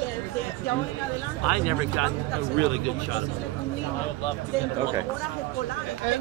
ahora en adelante? I never got a really good shot of him. Okay.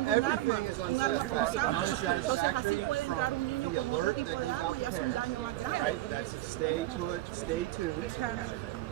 Everything is on Entonces así puede entrar un niño con otro tipo de arma y hace un daño más grave. That's a stay tuned.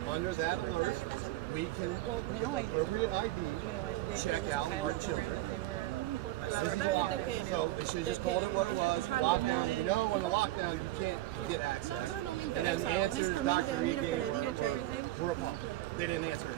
Under that alert, we can, with appropriate ID, check out our children. So they should have just called it what it was. Lockdown. You know, on the lockdown, you can't get access. And then the answers Dr. Reed gave were appalled. They didn't answer it.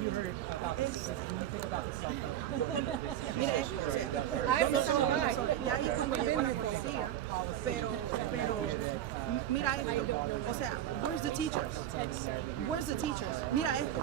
You heard about this. When you think about the cell phone. Mira esto, o sea, where's the teachers? Where's the teachers? Mira esto.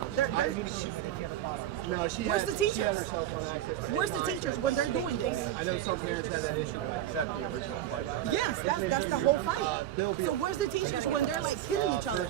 No, she where's had, the teachers? She had her cell phone access. Where's the teachers when they're doing this? I know some parents had that issue, but except the original fight. Yes, that's the whole fight. So where's the teachers when they're like killing each other?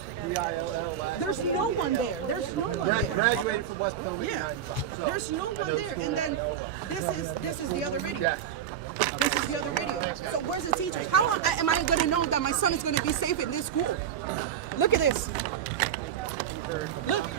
There's no one there. There's no one there. Graduated from West Potomac in 95. So there's no one there. And then this is the other video. Yeah. This is the other video. So where's the teachers? How am I going to know that my son is going to be safe in this school? Look at this. Look.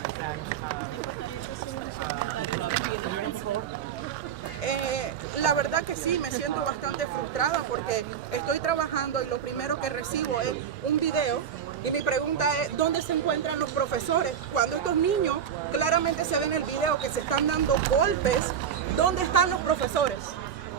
La verdad que sí, me siento bastante frustrada porque estoy trabajando y lo primero que recibo es un video y mi pregunta es ¿dónde se encuentran los profesores? Cuando estos niños claramente se ve en el video que se están dando golpes, ¿dónde están los profesores?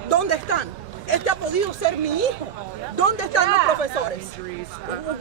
¿Dónde están? Este ha podido ser mi hijo. ¿Dónde están los profesores?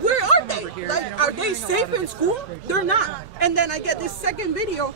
Where are they? Like, are they safe in school? They're not. And then I get this second video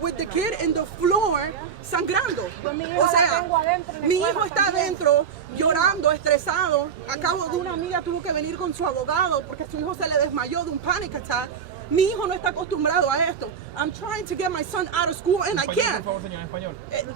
with the kid in the floor sangrando. O sea, mi hijo está adentro llorando, estresado. Acabo de una amiga tuvo que venir con su abogado porque su hijo se le desmayó de un panic attack. Mi hijo no está acostumbrado a esto. I'm trying to get my son out of school and I can't.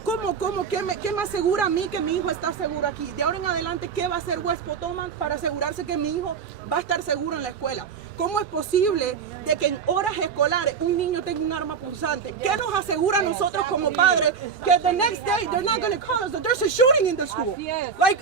¿Cómo? ¿Qué me asegura a mí que mi hijo está seguro aquí? De ahora en adelante, ¿qué va a hacer West Potomac para asegurarse que mi hijo va a estar seguro en la escuela? ¿Cómo es posible de que en horas escolares un niño tenga un arma punzante? ¿Qué nos asegura a nosotros como padres que the next day they're not going to call us that there's a shooting in the school? Like,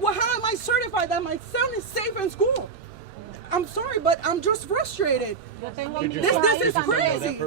how am I certified that my son is safe in school? I'm sorry, but I'm just frustrated. This is crazy.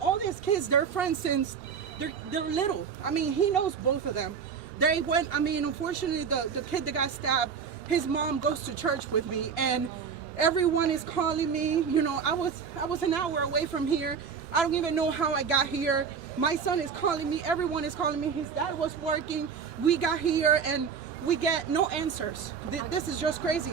All these kids, they're friends since they're little. I mean, he knows both of them. They went, unfortunately, the kid that got stabbed, his mom goes to church with me, and everyone is calling me. You know, I was an hour away from here. I don't even know how I got here. My son is calling me. Everyone is calling me. His dad was working. We got here, and we get no answers. This is just crazy.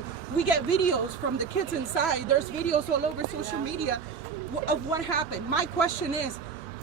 We get videos from the kids inside. There's videos all over social media of what happened. My question is,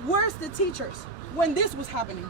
where's the teachers when this was happening?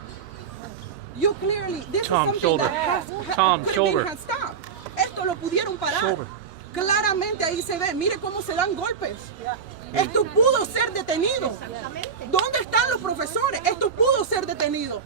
You clearly, this Tom, is something shoulder. that Tom, could shoulder. have stopped. Esto lo pudieron parar. Shoulder. Claramente ahí se ve, mire cómo se dan golpes. Esto pudo ser detenido. ¿Dónde están los profesores? Esto pudo ser detenido.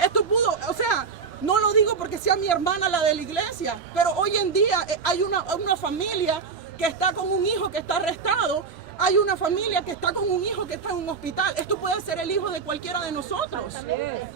Esto pudo, o sea, no lo digo porque sea mi hermana la de la iglesia, pero hoy en día hay una familia que está con un hijo que está arrestado. Hay una familia que está con un hijo que está en un hospital. Esto puede ser el hijo de cualquiera de nosotros.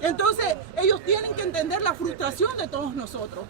Entonces, ellos tienen que entender la frustración de todos nosotros.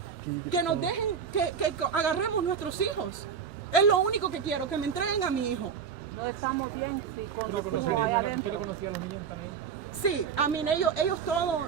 Que nos dejen, que agarremos nuestros hijos. Es lo único que quiero, que me entreguen a mi hijo. No estamos bien, sí, con los hijos allá adentro. ¿Usted conocía a los niños también? Sí, ellos todos,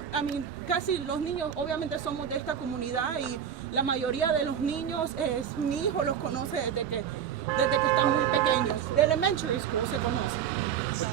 casi los niños obviamente somos de esta comunidad y la mayoría de los niños, mi hijo los conoce desde que están muy pequeños. De elementary school se conoce.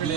Y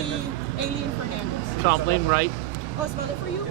Aileen Fernandez. Tom, lean right. I'll spell it for you.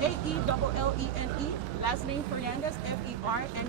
A-E-L-L-E-N-E. Last name Fernandez, F-E-R-N-A-D-N-C.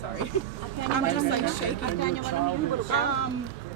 Sorry. I'm just like shaking.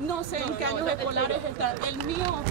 No sé en qué años escolares está. El mío.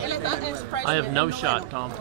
Él está en freshman. I have no shot, Tom.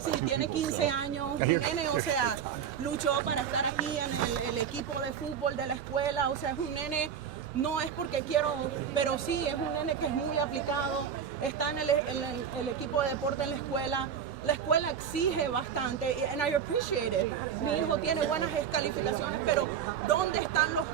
Sí, tiene 15 años. Un nene, o sea, luchó para estar aquí en el equipo de fútbol de la escuela. O sea, es un nene, no es porque quiero, pero sí, es un nene que es muy aplicado. Está en el equipo de deporte en la escuela. La escuela exige bastante, and I appreciate it. Mi hijo tiene buenas calificaciones, pero ¿dónde están los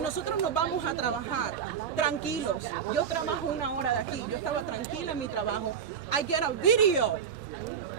nosotros nos vamos a trabajar tranquilos. Yo trabajo 1 hora de aquí. Yo estaba tranquila en mi trabajo. I get a video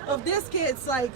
of this kid's like,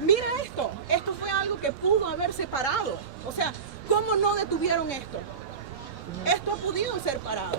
mira esto. Esto fue algo que pudo haberse parado. O sea, ¿cómo no detuvieron esto? Esto ha podido ser parado.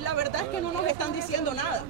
La verdad es que no nos están diciendo nada.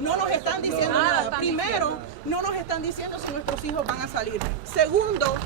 No nos están diciendo nada. Primero, no nos están diciendo si nuestros hijos van a salir. Segundo,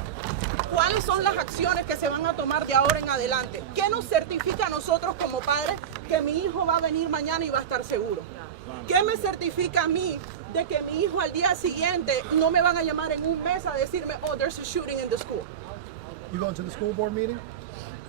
¿cuáles son las acciones que se van a tomar de ahora en adelante? ¿Qué nos certifica a nosotros como padres que mi hijo va a venir mañana y va a estar seguro? ¿Qué me certifica a mí de que mi hijo al día siguiente no me van a llamar en un mes a decirme, oh, there's a shooting in the school? You going to the school board meeting?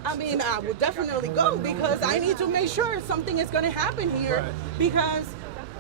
I would definitely go because I need to make sure something is going to happen here because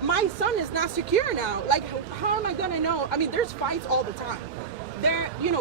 my son is not secure now. Like, how am I going to know? There's fights all the time.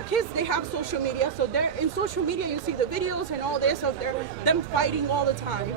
Kids, they have social media, so in social media you see the videos and all this of them fighting all the time.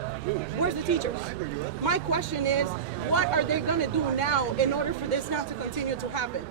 Where's the teachers? My question is, what are they going to do now in order for this not to continue to happen?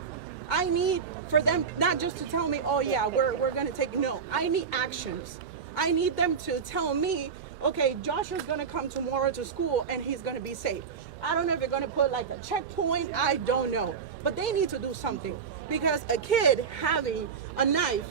I need for them not just to tell me, oh yeah, we're going to take, no, I need actions. I need them to tell me, okay, Joshua's going to come tomorrow to school and he's going to be safe. I don't know if you're going to put like a checkpoint, I don't know. But they need to do something because a kid having a knife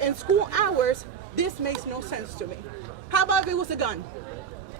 in school hours, this makes no sense to me. How about if it was a gun?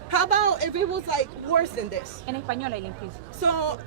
How about if it was like worse than this? En español, Aileen, please. So,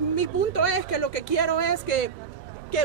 mi punto es que lo que quiero es que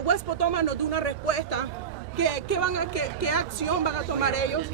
West Potomac nos dé una respuesta, qué acción van a tomar ellos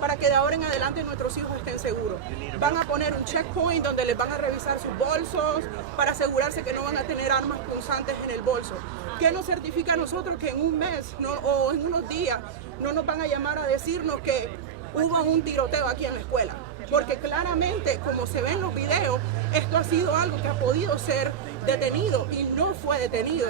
para que de ahora en adelante nuestros hijos estén seguros. Van a poner un checkpoint donde les van a revisar sus bolsos para asegurarse que no van a tener armas punzantes en el bolso. ¿Qué nos certifica a nosotros que en un mes o en unos días no nos van a llamar a decirnos que hubo un tiroteo aquí en la escuela? Porque claramente, como se ve en los videos, esto ha sido algo que ha podido ser detenido y no fue detenido.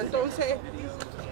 Entonces,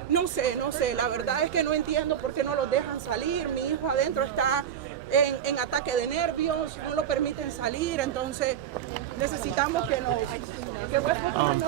no sé, la verdad es que no entiendo por qué no los dejan salir. Mi hijo adentro está en ataque de nervios, no lo permiten salir, entonces necesitamos que nos respondan.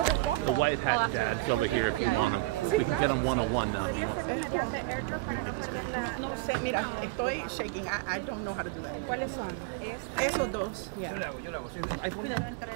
The white hat dad's over here if you want him. We can get him one-on-one now. No sé, Mira, estoy shaking. I don't know how to do that. ¿Cuáles son? Esos dos. Yeah.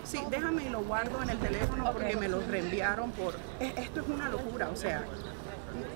Sí, déjame y lo guardo en el teléfono porque me los reenviaron por... Esto es una locura, o sea...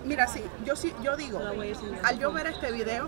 Mira, sí, yo digo, al yo ver este video,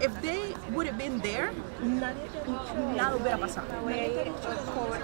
if they would have been there, nada hubiera pasado. Por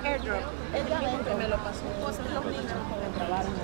airdrop. Él mismo me lo pasó. Cosas los niños me grabaron en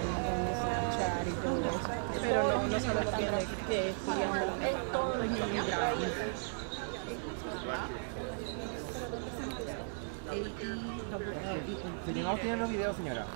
Snapchat y todo eso. Pero no se lo están estudiando. Es todo los niños grabados. Seguimos teniendo los videos, señora.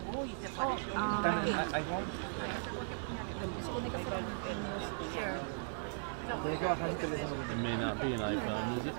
Tiene que bajar el teléfono. It may not be an iPhone, is it?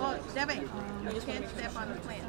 Oh, Devin, you can't step on the plant.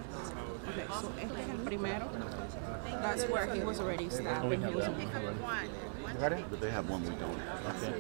Okay, so este es el primero. That's where he was already stabbed. And he was But they have one we don't. Okay.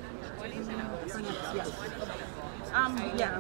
Yes. Yeah.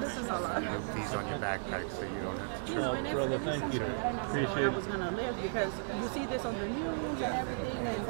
This is a lot. These on your backpack so you don't have to. Brother, thank you. Appreciate I it. was gonna live because you see this on the news and everything, and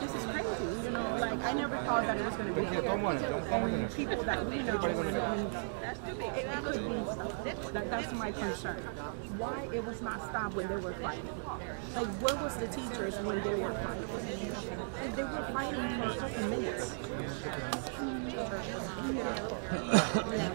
this is crazy. You know, like I never thought that it was gonna be here. And people that we know, and it could be stuff. That's my concern. Why it was not stopped when they were fighting? Like, where was the teachers when they were fighting? They were fighting for a couple minutes.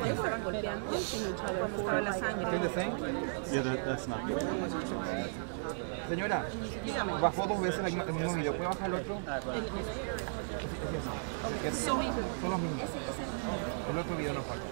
They were pushing each other for like... ¿Tiene sangre? Yeah, that's not good. Señora, bajó 2 veces el mismo video. ¿Puede bajar el otro? Son los mismos. El otro video no falta.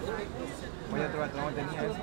Voy a trobar, no tenía eso.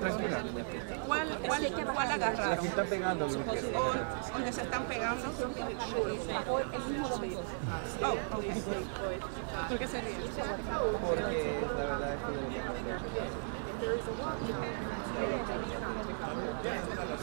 Tranquila. ¿Cuál agarraron? Aquí están pegando. ¿Dónde se están pegando? Oh, ok. ¿Por qué se ríe? Porque la verdad es que...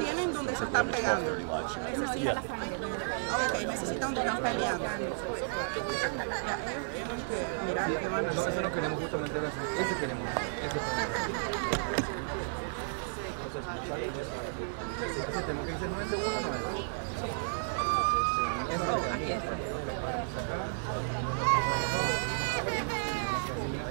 ¿Tienen donde se están pegando? Ok, necesitan donde están peleando. Mirar qué van a hacer. No, eso no queremos justamente ver. Ese queremos. Tenemos que irse 9 segundos, ¿no es? Aquí está.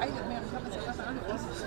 Ay, Dios mío, no me se pasan las cosas.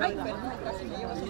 Ay, perdón, casi me llevo su...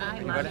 Ay, madre.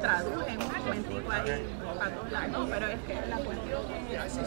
Traduje un momentico ahí para todos lados, pero es que la cuestión es...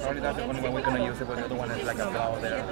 Probably that's the only one we're going to use it, but the other one is like a flower there.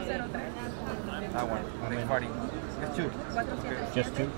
That one, on the party. It's 2. Just 2?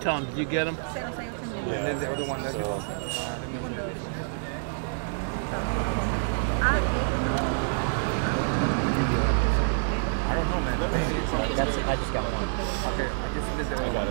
Tom, did you get him? And then the other one, that's I don't know, man. I just got one. Okay, I guess it is the other one.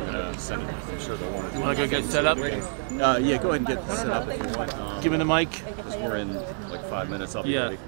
I'm gonna send it. I'm sure they'll want it. You want to go get set up? Yeah, go ahead and get set up if you want. Give me the mic. Because we're in like 5 minutes. I'll be Yeah. ready.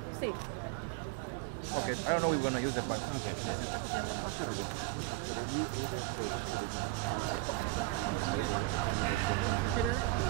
Okay, I don't know if we're gonna use it, but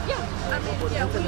Yeah, I'm not gonna put it out there.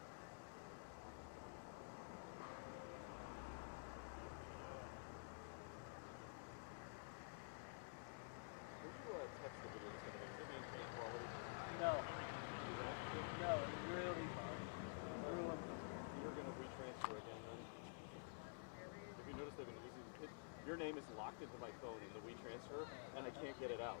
your name is locked into my phone in the WeTransfer, and I can't get it out,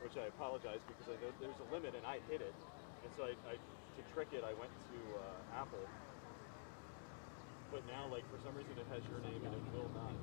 which I apologize because I know there's a limit and I hit it, and so to trick it, I went to Apple. But now, like, for some reason, it has your name and it will not.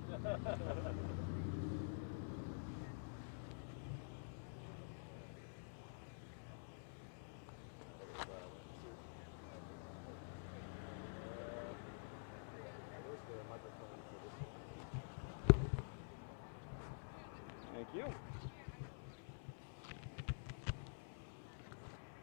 Thank you.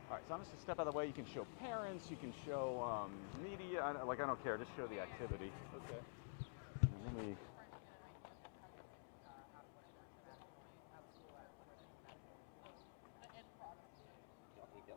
All right, so I'm just a step out of the way. You can show parents, you can show media. I don't care. Just show the activity. Okay. Let me.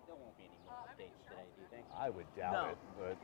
There won't be any more updates today, do you think? I would doubt it, but.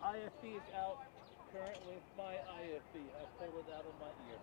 IFB is out currently. My IFB. I pulled it out of my ear.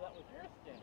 That was your stand.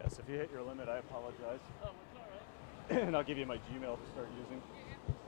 Yes, if you hit your limit, I apologize. Oh, it's all right. And I'll give you my Gmail to start using, so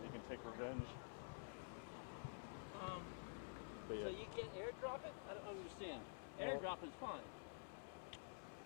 you can take revenge. But yeah. So you can't airdrop it? I don't understand. Airdrop is fine.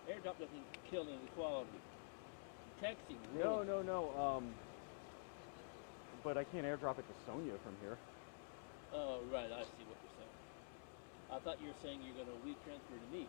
Airdrop doesn't kill inequality. Texting, really. No. But I can't airdrop it to Sonia from here. Oh, right. I see what you're saying. I thought you were saying you're going to WeTransfer to me.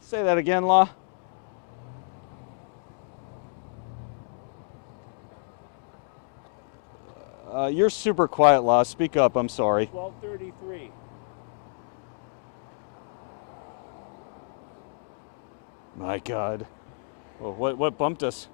Say that again, Law. You're super quiet, Law. Speak up. I'm sorry. 12:33. My God. Well, what bumped us?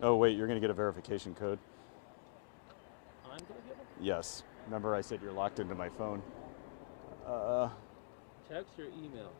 Oh, wait. You're going to get a verification code. I'm going to get it? Yes. Remember I said you're locked into my phone. Text or email?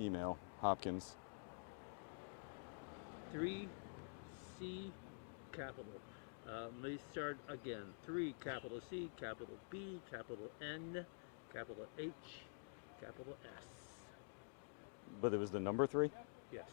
Email. Hopkins. 3C capital. Let me start again. 3 capital C, capital B, capital N, capital H, capital S. But it was the number 3? Yes.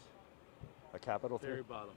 A capital 3? Very bottom.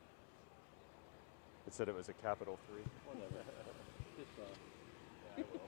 It said it was a capital 3. Whatever. Just Yeah, I will.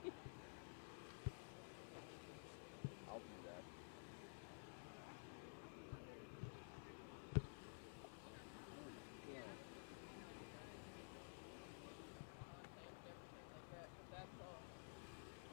I'll do that.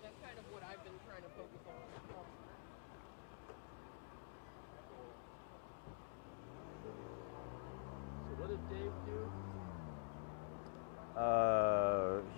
That's kind of what I've been trying to focus on. So what did Dave do?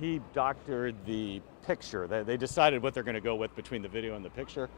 He doctored the picture. They decided what they're going to go with between the video and the picture.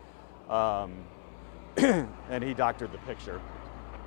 And he doctored the picture.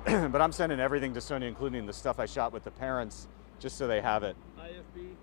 But I'm sending everything to Sonia, including the stuff I shot with the parents, just so they have it. IFB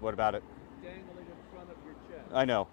What about it? dangling in front of your chest. I know.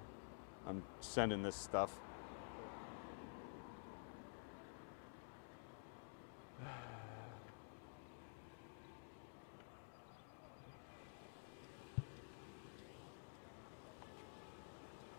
I'm sending this stuff.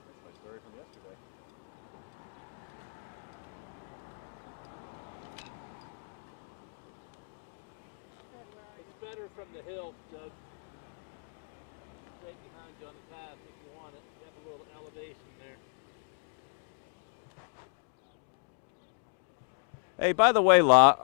That's my story from yesterday. It's better from the hill, Doug. Straight behind you on the path if you want it. You have a little elevation there. Hey, by the way, La,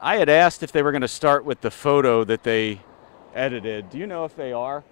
I had asked if they were going to start with the photo that they edited. Do you know if they are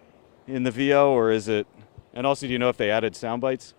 in the VO, or is it? And also, do you know if they added sound bites?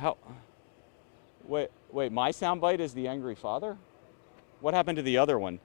How? Wait, my soundbite is the angry father? What happened to the other one?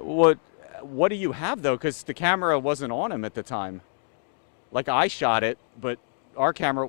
What do you have though? Because the camera wasn't on him at the time. Like I shot it, but our camera.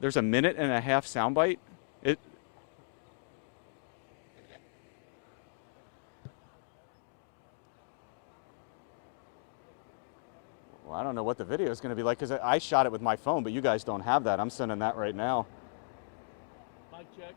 There's a 1.5-minute soundbite. Well, I don't know what the video is going to be like because I shot it with my phone, but you guys don't have that. I'm sending that right now. Mic check.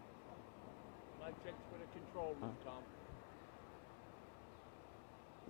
Mic check for the control room, Tom.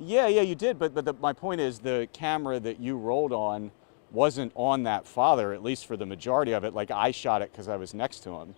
Yeah, you did, but my point is the camera that you rolled on wasn't on that father, at least for the majority of it. Like I shot it because I was next to him.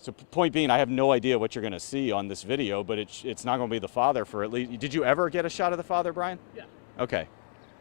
So point being, I have no idea what you're going to see on this video, but it's not going to be the father for at least. Did you ever get a shot of the father, Brian? Yeah. Okay.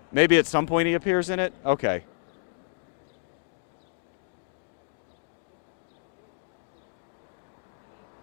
Maybe at some point he appears in it? Okay.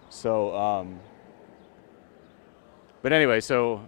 So, but anyway, so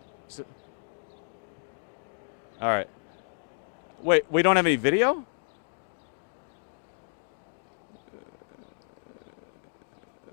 all right. Wait, we don't have any video?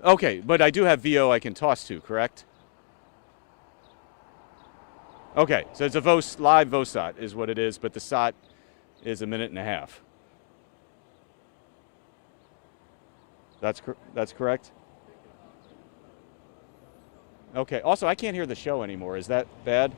Okay, but I do have VO I can toss to, correct? Okay, so it's a live VOSOT is what it is, but the SOT is 1.5 minutes. That's correct? Okay, also I can't hear the show anymore. Is that bad?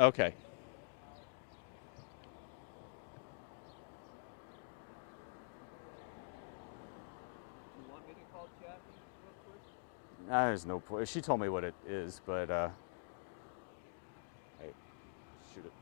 Okay. There's no point. She told me what it is, but hey, shoot it.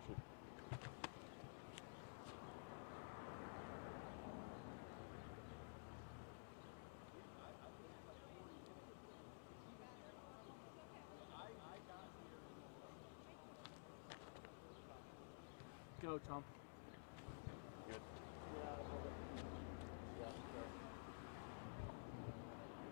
Go, Tom.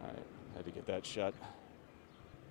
All right, had to get that shut.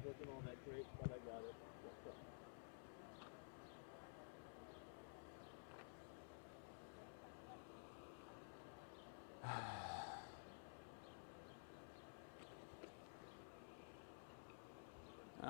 Wasn't all that great, but I got it.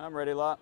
I'm ready, Lot.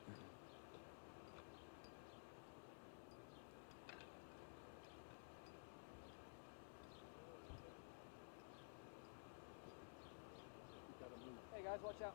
Hey guys, watch out.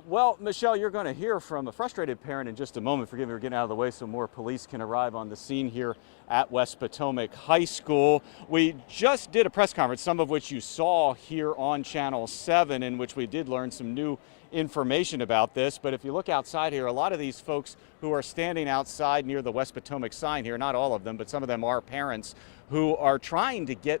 Well, Michelle, you're going to hear from a frustrated parent in just a moment. Forgive me, we're getting out of the way so more police can arrive on the scene here at West Potomac High School. We just did a press conference, some of which you saw here on Channel 7, in which we did learn some new information about this. But if you look outside here, a lot of these folks who are standing outside near the West Potomac sign here, not all of them, but some of them are parents who are trying to get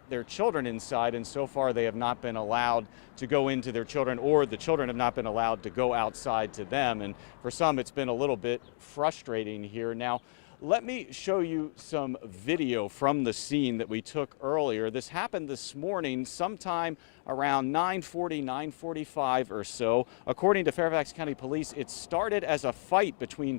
their children inside, and so far they have not been allowed to go into their children, or the children have not been allowed to go outside to them. And for some, it's been a little bit frustrating here. Now, let me show you some video from the scene that we took earlier. This happened this morning sometime around 9:40, 9:45 or so. According to Fairfax County Police, it started as a fight between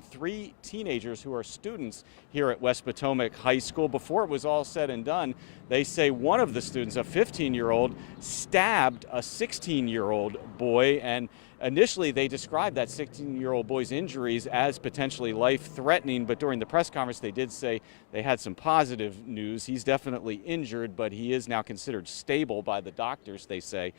3 teenagers who are students here at West Potomac High School. Before it was all said and done, they say one of the students, a 15-year-old, stabbed a 16-year-old boy, and initially they described that 16-year-old boy's injuries as potentially life-threatening, but during the press conference they did say they had some positive news. He's definitely injured, but he is now considered stable by the doctors, they say.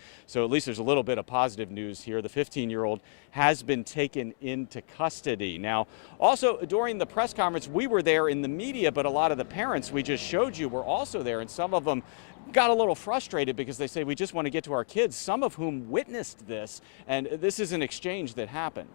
So at least there's a little bit of positive news here. The 15-year-old has been taken into custody. Now, also during the press conference, we were there in the media, but a lot of the parents we just showed you were also there, and some of them got a little frustrated because they say, we just want to get to our kids, some of whom witnessed this, and this is an exchange that happened.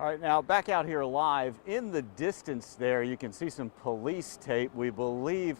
All right, now back out here live. In the distance there, you can see some police tape. We believe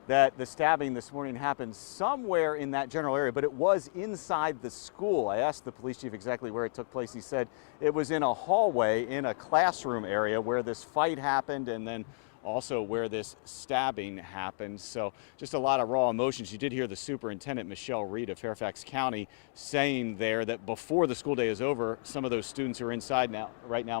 that the stabbing this morning happened somewhere in that general area, but it was inside the school. I asked the police chief exactly where it took place. He said it was in a hallway in a classroom area where this fight happened, and then also where this stabbing happened. So just a lot of raw emotions. You did hear the superintendent, Michelle Reed of Fairfax County, saying there that before the school day is over, some of those students who are inside right now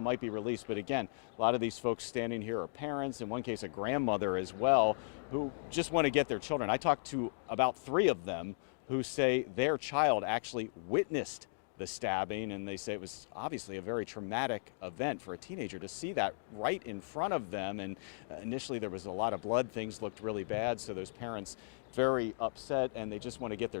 might be released. But again, a lot of these folks standing here are parents, in one case a grandmother as well, who just want to get their children. I talked to about 3 of them who say their child actually witnessed the stabbing, and they say it was obviously a very traumatic event for a teenager to see that right in front of them. And initially there was a lot of blood, things looked really bad, so those parents very upset, and they just want to get their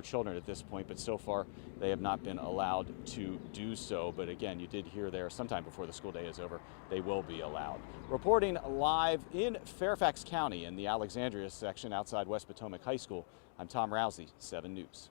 children at this point, but so far they have not been allowed to do so. But again, you did hear there sometime before the school day is over, they will be allowed. Reporting live in Fairfax County in the Alexandria section outside West Potomac High School, I'm Tom Rousey, 7 News.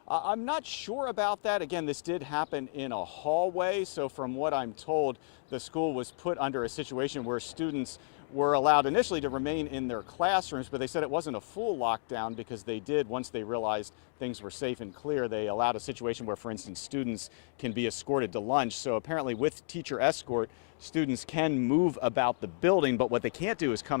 I'm not sure about that. Again, this did happen in a hallway, so from what I'm told, the school was put under a situation where students were allowed initially to remain in their classrooms, but they said it wasn't a full lockdown because they did, once they realized things were safe and clear, they allowed a situation where, for instance, students can be escorted to lunch. So apparently with teacher escort, students can move about the building, but what they can't do is come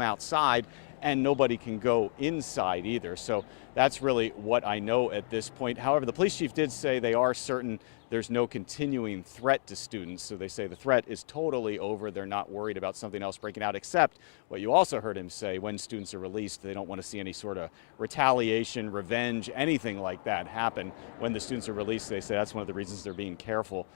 outside, and nobody can go inside either. So that's really what I know at this point. However, the police chief did say they are certain there's no continuing threat to students. So they say the threat is totally over. They're not worried about something else breaking out, except what you also heard him say, when students are released, they don't want to see any sort of retaliation, revenge, anything like that happen. When the students are released, they say that's one of the reasons they're being careful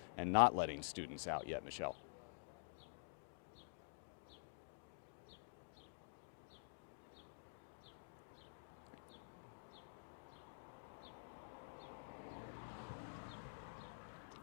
and not letting students out yet. Michelle.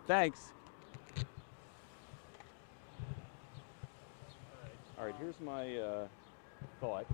Thanks. All right, here's my thought.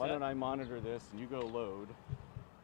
Why don't I monitor this and you go load,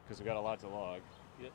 because we got a lot to log. Yep.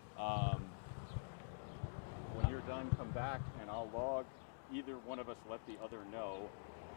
When you're done, come back and I'll log. Either one of us let the other know,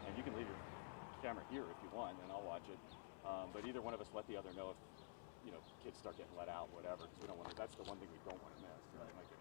and you can leave your camera here if you want, and I'll watch it. But either one of us let the other know if kids start getting let out, whatever, because we don't want to. That's the one thing we don't want to miss. Right.